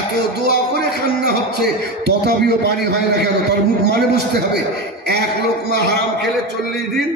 এত দোয়া করে কান্না হচ্ছে, তথাপিও পানি হয় না কেন? তার মানে বুঝতে হবে, 1 লোকমা হারাম খেলে 40 দিন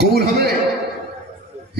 কবুল হবে,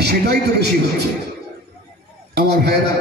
সেটাই তো বেশি হচ্ছে আমার ভাইরা।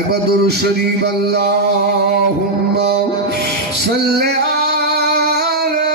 একবার দরুদ শরীফ আল্লাহুম্মা সাল্লি আলা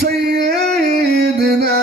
সাইয়্যিদিনা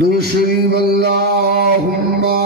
দরুদ শরীফ আল্লাহুম্মা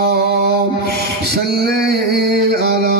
সাল্লি আলা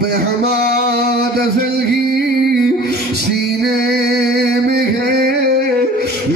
बेहमाद अज़ल की सीने में है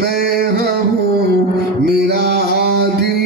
मैं हूँ मेरा दिल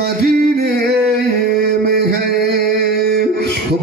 मदीने में है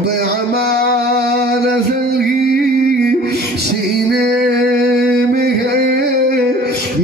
बेहमाद अज़ल की सीने में है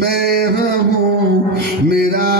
मैं हूँ मेरा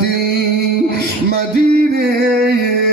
दिल मदीने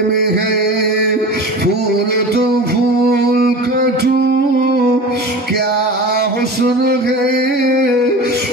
में है फूल तो फूल कटूं क्या हुस्न है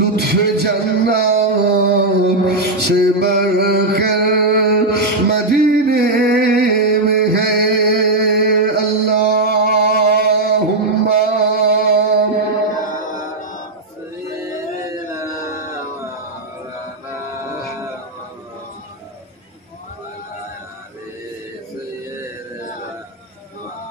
लुत्फ जन्नत से बढ़कर मदीने में है अल्लाहुम्मा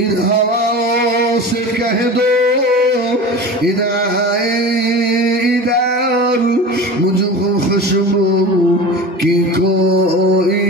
इन हवाओं से कह दो इधर मुझको खुशबू की कोई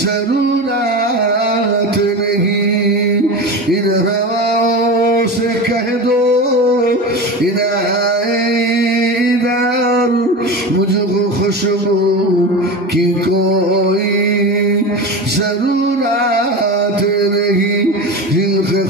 जरूरत नहीं इन हवाओं से कह दो इधर मुझको खुशबू की कोई जरूरत नहीं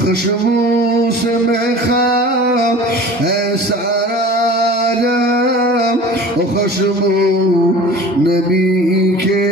खुशबू से महका है सारा जब खुशबू नबी के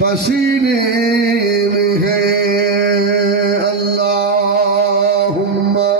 पसीने में है अल्लाहुम्मा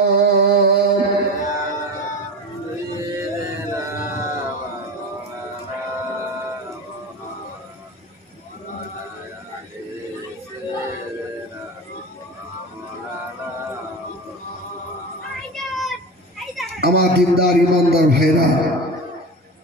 আমার দিনদার ইমানদার ভাইরা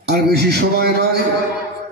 আর বেশি সময় নয়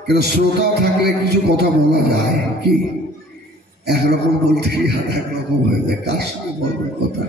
কিন্তু শ্রোতা থাকলে কিছু কথা বলা যায় কি একরকম বলতে কি আর একরকম হয়ে যায় কার সঙ্গে বলবো কথা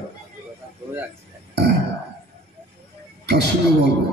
কার সঙ্গে বলবো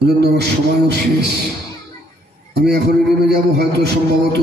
ওই জন্য আমার সময়ও শেষ আমি এখনই নেমে যাবো হয়তো সম্ভবত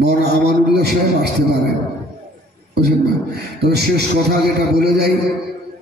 মৌলানা আমানুল্লাহ সাহেব আসতে পারেন বুঝলেন না তবে শেষ কথা যেটা বলে যাই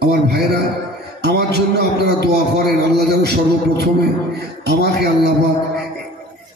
আমার ভাইরা আমার জন্য আপনারা দোয়া করেন আল্লাহ যেন সর্বপ্রথমে আমাকে আল্লাহ পাক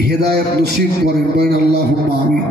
হেদায়েত নসিব করেন বলেন আল্লাহুম্মা আমিন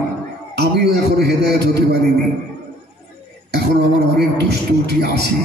আমিও এখনো হেদায়েত হতে পারিনি এখন আমার অনেক দোষ ত্রুটি আছে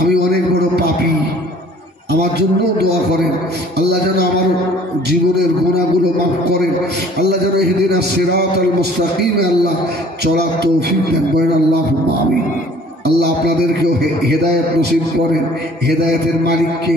আমি অনেক বড় পাপী আমার জন্য দোয়া করেন আল্লাহ যেন আমার জীবনের গুনাহগুলো মাফ করেন আল্লাহ যেন ইহদিনাস সিরাতাল মুস্তাকিমে আল্লাহ চলার তৌফিক দেন বলেন আল্লাহুম্মা আমিন আল্লাহ আপনাদেরকেও হেদায়েত নসিব করেন হেদায়েতের মালিককে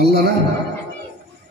আল্লাহ না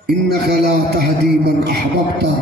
ইন্নাকা লা তাহদি মান আহবাবতা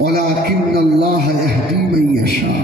ওয়ালাকিন্নাল্লাহা ইয়াহদি মান ইয়াশা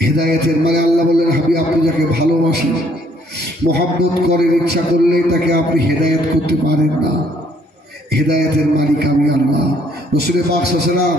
হেদায়েতের মানে আল্লাহ বললেন হাবিব আপনি যাকে ভালোবাসেন মোহাব্বত করেন ইচ্ছা করলেই তাকে আপনি হেদায়েত করতে পারেন না হেদায়েতের মালিক আমি আল্লাহ রাসূল পাক সাল্লাল্লাহু আলাইহি ওয়াসাল্লাম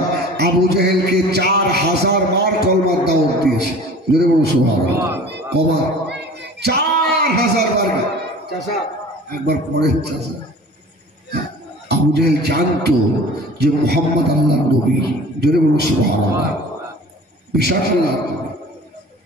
আবু জেহেলকে 4000 বার কলমার দাওয়াত দিয়েছে জোরে বলুন সুবহানাল্লাহ কবার 4000 বার চাচা একবার পড়েন চাচা আবু জেহেল জানতো যে মুহাম্মদ আল্লাহর নবী জোরে বলুন সুবহানাল্লাহ বিশ্বাস না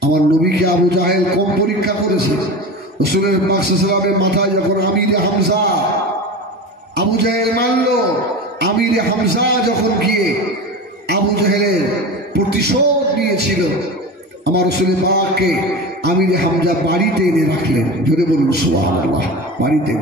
আমার নবীকে আবু জাহেল কম পরীক্ষা করেছে রাসূলের পাক সাল্লাল্লাহু আলাইহি ওয়াসাল্লামের মাথায় যখন আমিরে হামজা আবু জাহেল মানলো আমিরে হামজা যখন গিয়ে আবু জাহেলের প্রতিশোধ নিয়েছিল আমার রাসূলের পাককে আমিরে হামজা বাড়িতে এনে রাখলেন জোরে বলুন সুবহানাল্লাহ বাড়িতে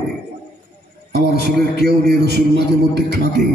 আমার রাসূলের কেউ নেই রাসূল মাঝে মধ্যে কাঁদে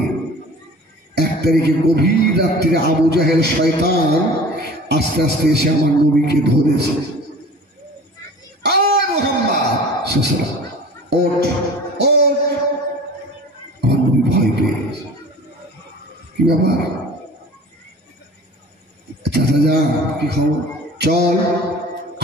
1 তারিখে গভীর রাত্রিরে আবু জাহেল শয়তান আস্তে আস্তে এসে আমার নবীকে ধরেছে আয় মুহাম্মদ সাল্লাল্লাহু ওঠ ওঠ আমার নবী ভয় পেয়েছে কি ব্যাপার চাচা যা কি খবর চল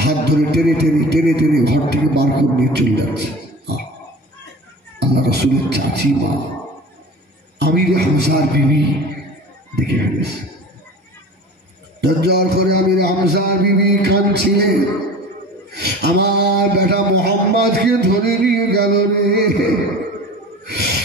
হাত ধরে টেনে টেনে টেনে টেনে ঘর থেকে বার করে নিয়ে চলে যাচ্ছে আল্লাহ রাসূলের চাচি মা আমিরে হামজার বিবি দেখে ফেলেছে দরজার করে আমিরে হামজার বিবি কাঁদছিলেন আমার বেটা মোহাম্মদকে ধরে নিয়ে গেল রে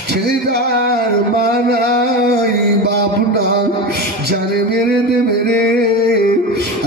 ছেলেটার মা নাই বাপ না জানে মেরে দেবে রে।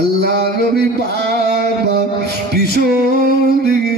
আল্লাহ নবী বারবার পিছন দিকে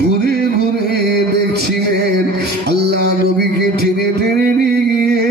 ঘুরে ঘুরে দেখছিলেন। আল্লাহ নবীকে টেনে টেনে নিয়ে গিয়ে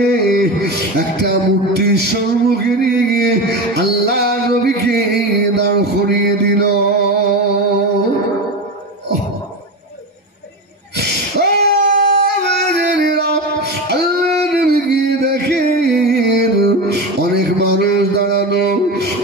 একটা মূর্তির সম্মুখে নিয়ে গিয়ে আল্লাহ নবীকে দাঁড় করিয়ে দিল। অনেক মানুষ দাঁড়ানো।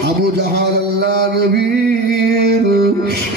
আবু জাহাল আল্লাহ নবীর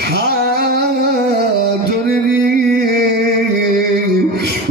হাত ধরে নিয়ে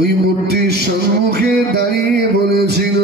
ওই মূর্তির সম্মুখে দাঁড়িয়ে বলেছিল,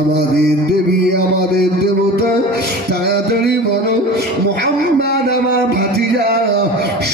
আমাদের দেবী আমাদের দেবতা, তাড়াতাড়ি বলো মুহাম্মদ আমার ভাতিজা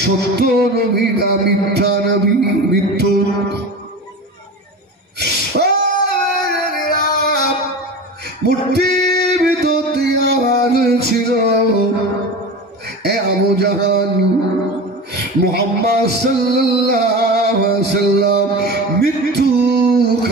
সত্য নবী না মিথ্যা নবী? মৃত্যু মূর্তির ভিতর দিয়ে আওয়াজ ছিল, এ আবু জাহাল মুহাম্মদ সাল্লাল্লাহু আলাইহি ওয়াসাল্লাম মৃত্যু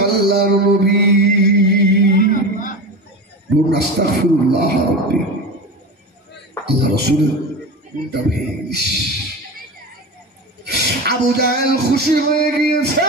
আল্লাহর নবী। বলুন আস্তাগফিরুল্লাহ রাব্বি। আল্লাহ রাসূলের কোনটা ভেঙে আবু জাহেল খুশি হয়ে গিয়েছে।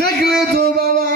দেখলে তো বাবা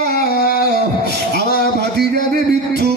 আমার ভাতিজারে মৃত্যু,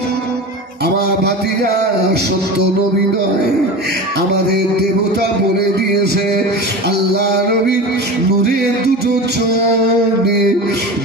আমার ভাতিজা সত্য নবী নয়, আমাদের দেবতা বলে দিয়েছে। আল্লাহ নবীর নূরের দুটো চোখ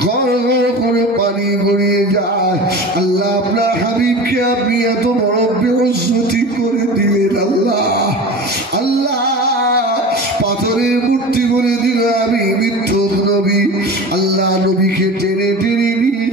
গড় গড় করে পানি গড়িয়ে যায়। আল্লাহ আপনার হাবিবকে আপনি এত বড় বেইজ্জতি করে দিলেন। আল্লাহ আল্লাহ পাথরের মূর্তি করে দিল আমি মৃত্যু নবী। আল্লাহ নবীকে টেনে টেনে নিয়ে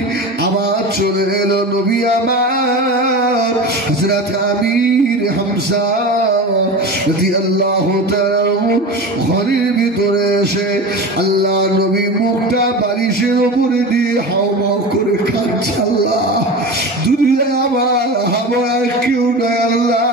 আবার চলে এলো নবী আমার হযরত আমির হামজা রাদিয়াল্লাহু তাআলা ঘরের ভিতরে এসে আল্লাহ নবী মুখটা বালিশের উপরে দিয়ে হাওমাও করে কাঁদছে। আল্লাহ দুনিয়া আমার আমার কেউ নাই, আল্লাহ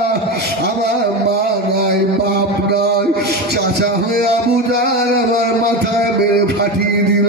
আমার মা নাই বাপ নাই, চাচা হয়ে আবু জাহেল আমার মাথায় মেরে ফাটিয়ে দিল।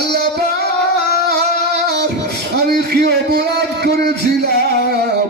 আল্লাহ আমি কি অপরাধ করেছিলাম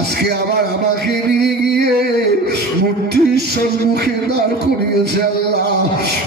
আজকে আবার আমাকে নিয়ে গিয়ে মূর্তির সম্মুখে দাঁড় করিয়েছে। আল্লাহ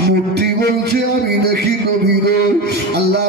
মূর্তি বলছে আমি নাকি নবী নই। আল্লাহ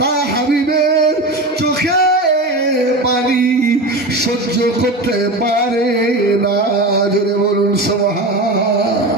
তা হাবিবের চোখে পানি সহ্য করতে পারে না। জোরে বলুন সুবহান।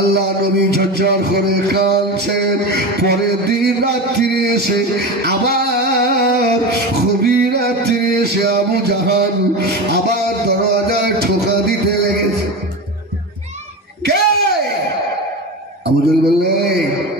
আল্লাহ নবী ঝরঝর করে কাঁদছেন। পরের দিন রাত্রি এসে আবার খুবই রাত্রি এসে আবু জাহাল আবার দরজায় ঠোকা দিতে লেগেছে। কে? আবু জাহেল বললে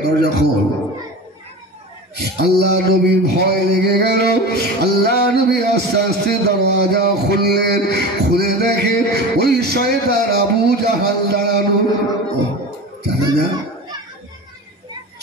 দরজা খোল। আল্লাহ নবী ভয় লেগে গেল। আল্লাহ নবী আস্তে আস্তে দরজা খুললেন। খুলে দেখে ওই শয়তান আবু জাহাল দাঁড়ানো।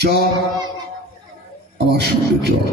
চপ আমার সঙ্গে চপ।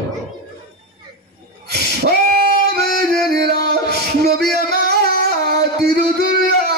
নবী আমার দিনুদুল্লাহ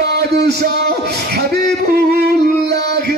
বাদশাহ হাবিবুল্লাহ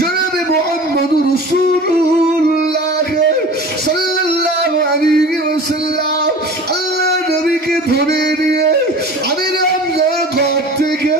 জনাবে মুহাম্মদুর রাসূলুল্লাহ সাল্লাল্লাহু আলাইহি ওয়াসাল্লাম আল্লাহ নবীকে ধরে নিয়ে আমির হামজার ঘর থেকে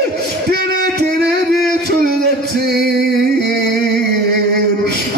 টেনে টেনে নিয়ে চলে যাচ্ছে।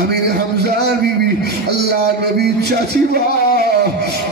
আমির হামজার বিবি আল্লাহ নবীর চাচিমা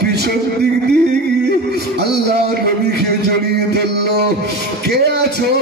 পিছন দিক দিয়ে গিয়ে আল্লাহ নবীকে জড়িয়ে ধরলো। কে আছো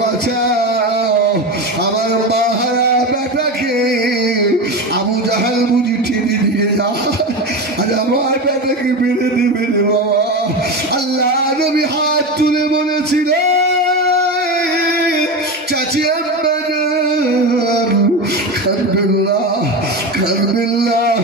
বাঁচাও আমার মাহারা বেটাকে। আবু জাহাল বুঝি ঠেলে দিয়ে যা আর আমার বেটাকে মেরে দেবে রে বাবা। আল্লাহ নবী হাত তুলে বলেছিল চাচি আব্বা কারবিল্লাহ কারবিল্লাহ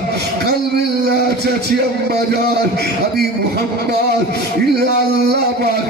কারবিল্লাহ চাচি আম্মা জান আমি মুহাম্মদ আল্লাহ পাক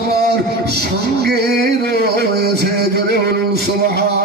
আমার সঙ্গে রয়েছে। জোরে বলুন সুবহান।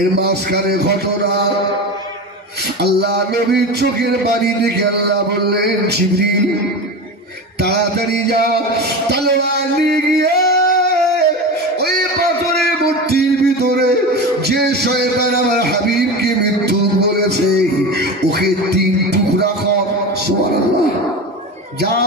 এর মাঝখানে ঘটনা আল্লাহ নবীর চোখের পানি দেখে আল্লাহ বললেন, জিবরিল তাড়াতাড়ি যা, তলোয়ার নিয়ে গিয়ে ওই পাথরের মূর্তির ভিতরে যে শয়তান আমার হাবিবকে মৃত্যু বলেছে ওকে 3 টুকরা কর। সুবহানাল্লাহ। যা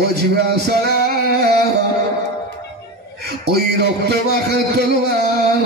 ও জিবরাইল সালাম ওই রক্ত মাখা তলোয়ার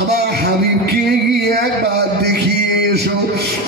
আমার হাবিবকে গিয়ে একবার দেখিয়ে এসো।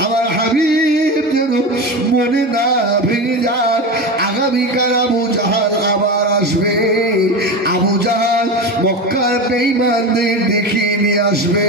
আমার হাবিব যেন মনে না ভেঙে যায়। আগামীকাল আবু জাহাল আবার আসবে, আবু জাহাল মক্কার বেঈমানদের দেখিয়ে নিয়ে আসবে,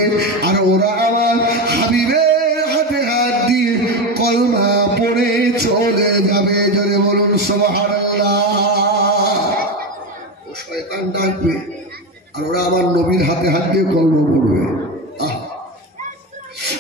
আর ওরা আমার হাবিবের হাতে হাত দিয়ে কলমা পড়ে চলে যাবে। জোরে বলুন সুবহানাল্লাহ। ও শয়তান ডাকবে আর ওরা আমার নবীর হাতে হাত দিয়ে কলমা পড়বে।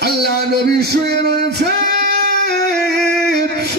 আল্লাহ নবী শুয়ে রয়েছে,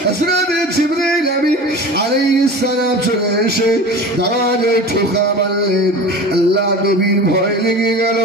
হযরত জিবরাইল আমিন আলাইহিস সালাম চলে এসে দরজায় ঠোকা মারলেন। আল্লাহ নবীর ভয় লেগে গেল,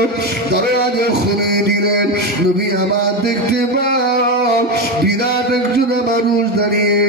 দরজা খুলে দিলেন। নবী আমার দেখতে পান বিরাট একজন মানুষ দাঁড়িয়ে,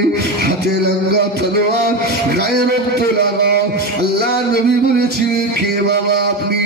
হাতে লঙ্গা তলোয়ার, গায়ে রক্ত লাগা। আল্লাহ নবী বলেছিলেন, কে বাবা আপনি?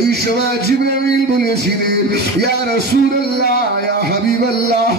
ওই সময় জিবরাইল বলেছিলেন, ইয়া রাসূলুল্লাহ, ইয়া হাবিবাল্লাহ,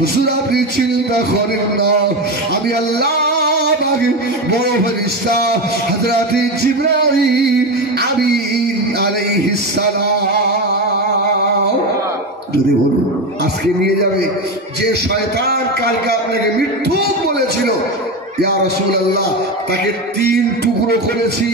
হুজুর আপনি চিন্তা করেন না, আমি আল্লাহ পাকের বড় ফেরেশতা হযরত জিবরাইল আমিন আলাইহিস সালাম। যদি বলুন আজকে নিয়ে যাবে যে শয়তান কালকে আপনাকে মৃত্যু বলেছিল, ইয়া রাসূলুল্লাহ, তাকে 3 টুকরো করেছি।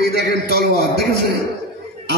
এই দেখেন তলোয়ার, দেখেছেন?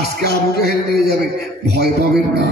আজকে আবু জাহেল নিয়ে যাবে, ভয় পাবেন না,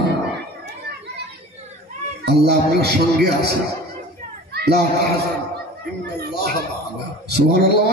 আল্লাহ আপনার সঙ্গে আছে। লা তাহজান ইন্নাল্লাহ মা'ানা। সুবহানাল্লাহ।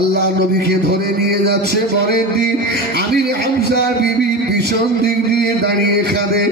আল্লাহ নবীকে ধরে নিয়ে যাচ্ছে। পরের দিন আমির হামজা বিবির পিছন দিক দিয়ে দাঁড়িয়ে কাঁদে,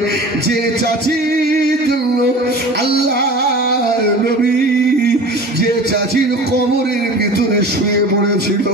যে চাচির জন্য আল্লাহ নবী যে চাচির কবরের ভিতরে শুয়ে পড়েছিল।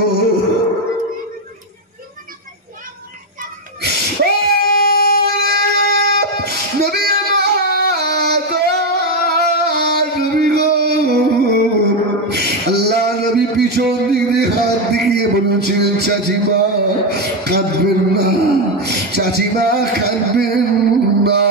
আল্লাহ নবী পিছন দিকে হাত দিয়ে বলেছিলেন, চাচিমা কাঁদবেন না, চাচিমা কাঁদবেন না,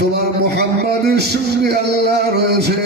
তোমার মুহাম্মাদের সঙ্গে আল্লাহ রয়েছে।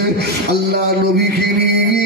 আল্লাহ নবীকে নিয়ে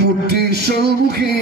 মূর্তির সম্মুখে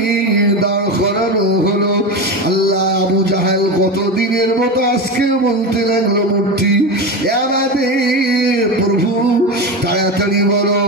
দাঁড় করানো হলো। আল্লাহ আবু জাহেল কতদিনের মতো আজকে বলতে লাগলো, মূর্তি আমাদের প্রভু, তাড়াতাড়ি বলো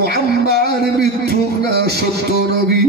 মুহাম্মদ মৃত্যু না সত্য নবী।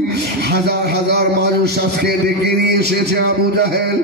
হাজার হাজার মানুষ আজকে ডেকে নিয়ে এসেছে আবু জাহেল।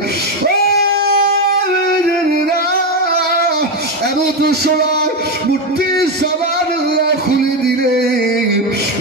এমন সময় মূর্তির সাবান আল্লাহ খুলে দিলে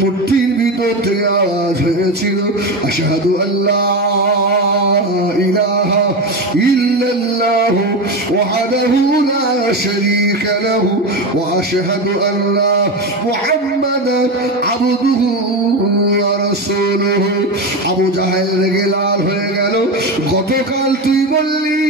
মূর্তির ভিতর থেকে আওয়াজ হয়েছিল, আশহাদু আল্লাহ ইলাহা ইল্লাল্লাহু ওয়াহদাহু লা শারীকা লাহু ওয়া আশহাদু আন্না মুহাম্মাদান আবদুহু ওয়া রাসূলুহু। আবু জাহেল রেগে লাল হয়ে গেল, গতকাল তুই বললি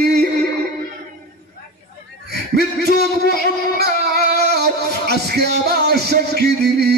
মৃত্যুক মুহাম্মদ, আজকে আবার সাক্ষী দিলি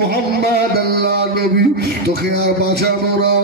মুহাম্মদ আল্লাহ নবী, তোকে আর বাঁচাবো না।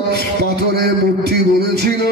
পাথরের মূর্তি বলেছিল,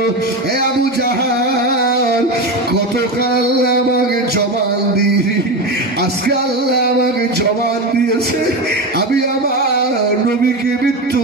হে আবু জাহাল, গতকাল আমাকে জবান দিলি, আজকে আল্লাহ আমাকে জবান দিয়েছে, আমি আমার নবীকে মৃত্যু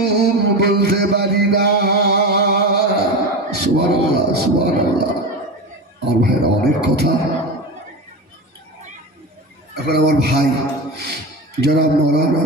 বলতে পারি না। সুবহানাল্লাহ, সুবহানাল্লাহ। আর ভাইরা অনেক কথা। এখন আমার ভাই যারা মৌলানা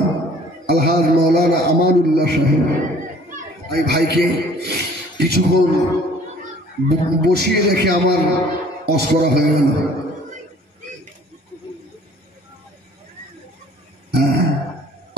আলহাজ মৌলানা আমানুল্লাহ সাহেব, এই ভাইকে কিছুক্ষণ বসিয়ে রেখে আমার অস্করা হয়ে গেল।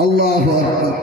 আল্লাহু আকবার।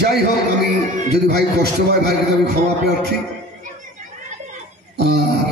যাই হোক, আমি যদি ভাই কষ্ট পায়, ভাইকে আমি ক্ষমা প্রার্থী। আর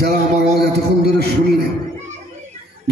যারা আমার আওয়াজ এতক্ষণ ধরে শুনলেন,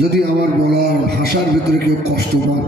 যদি আমার বলার ভাষার ভিতরে কেউ কষ্ট পান,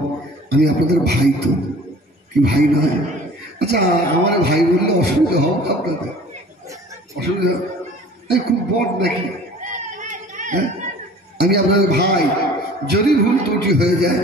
আমি আপনাদের ভাই, তো কি ভাই নয়? আচ্ছা, আমার ভাই বললে অসুবিধা হবে আপনাদের? অসুবিধা আমি খুব বড় নাকি? হ্যাঁ, আমি আপনাদের ভাই, যদি ভুল ত্রুটি হয়ে যায়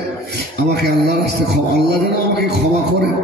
আমাকে আল্লাহর রাস্তায় ক্ষমা, আল্লাহ যেন আমাকে ক্ষমা করেন।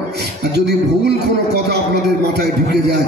আর যদি ভুল কোনো কথা আপনাদের মাথায় ঢুকে যায়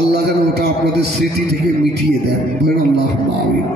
আল্লাহ যেন ওটা আপনাদের স্মৃতি থেকে মিটিয়ে দেন, বলেন আল্লাহ আমিন।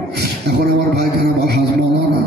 এখন আমার ভাই জানাব আলহাজ মাওলানা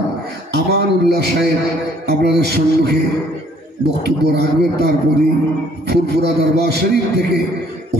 আমানুল্লাহ সাহেব আপনাদের সম্মুখে বক্তব্য রাখবেন। তারপরেই ফুরফুরা দরবার শরীফ থেকে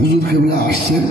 হুজুর কেবলা আসছেন,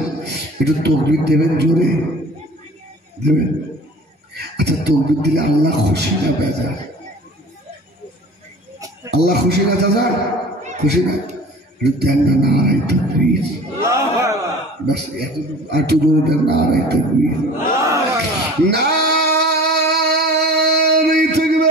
একটু তকবীর দেবেন, জোরে দেবেন। আচ্ছা, তকবীর দিলে আল্লাহ খুশি না বেজার? আল্লাহ খুশি না চাচা? খুশি না? দেন না নারাই তকবীর, বাস একটু জোরে দেন নারাই তকবীর, নারাই তকবীর,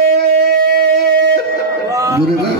জোরে দেন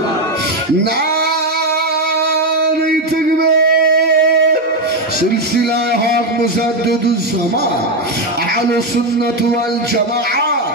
নারাই তকবীর। সিলসিলায়ে হক মুজাদ্দিদুজ জামান আহলে সুন্নাত ওয়াল জামাআহ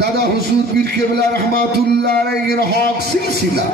দাদা হুজুর পীর কেবলা রহমাতুল্লাহ আলাইহির হক সিলসিলা,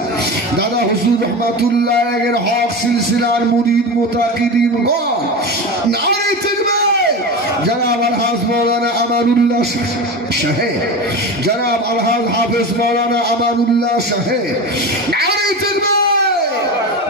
দাদা হুজুর রহমাতুল্লাহ আলাইহির হক সিলসিলার মুরিদ মুতাকিদিন গণ নারে তাকবীর। জনাব আলহাজ মাওলানা আমানুল্লাহ সাহেব, জনাব আলহাজ হাফেজ মাওলানা আমানুল্লাহ সাহেব, নারে তাকবীর।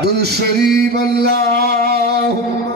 দুরূদ শরীফ আল্লাহুম্মা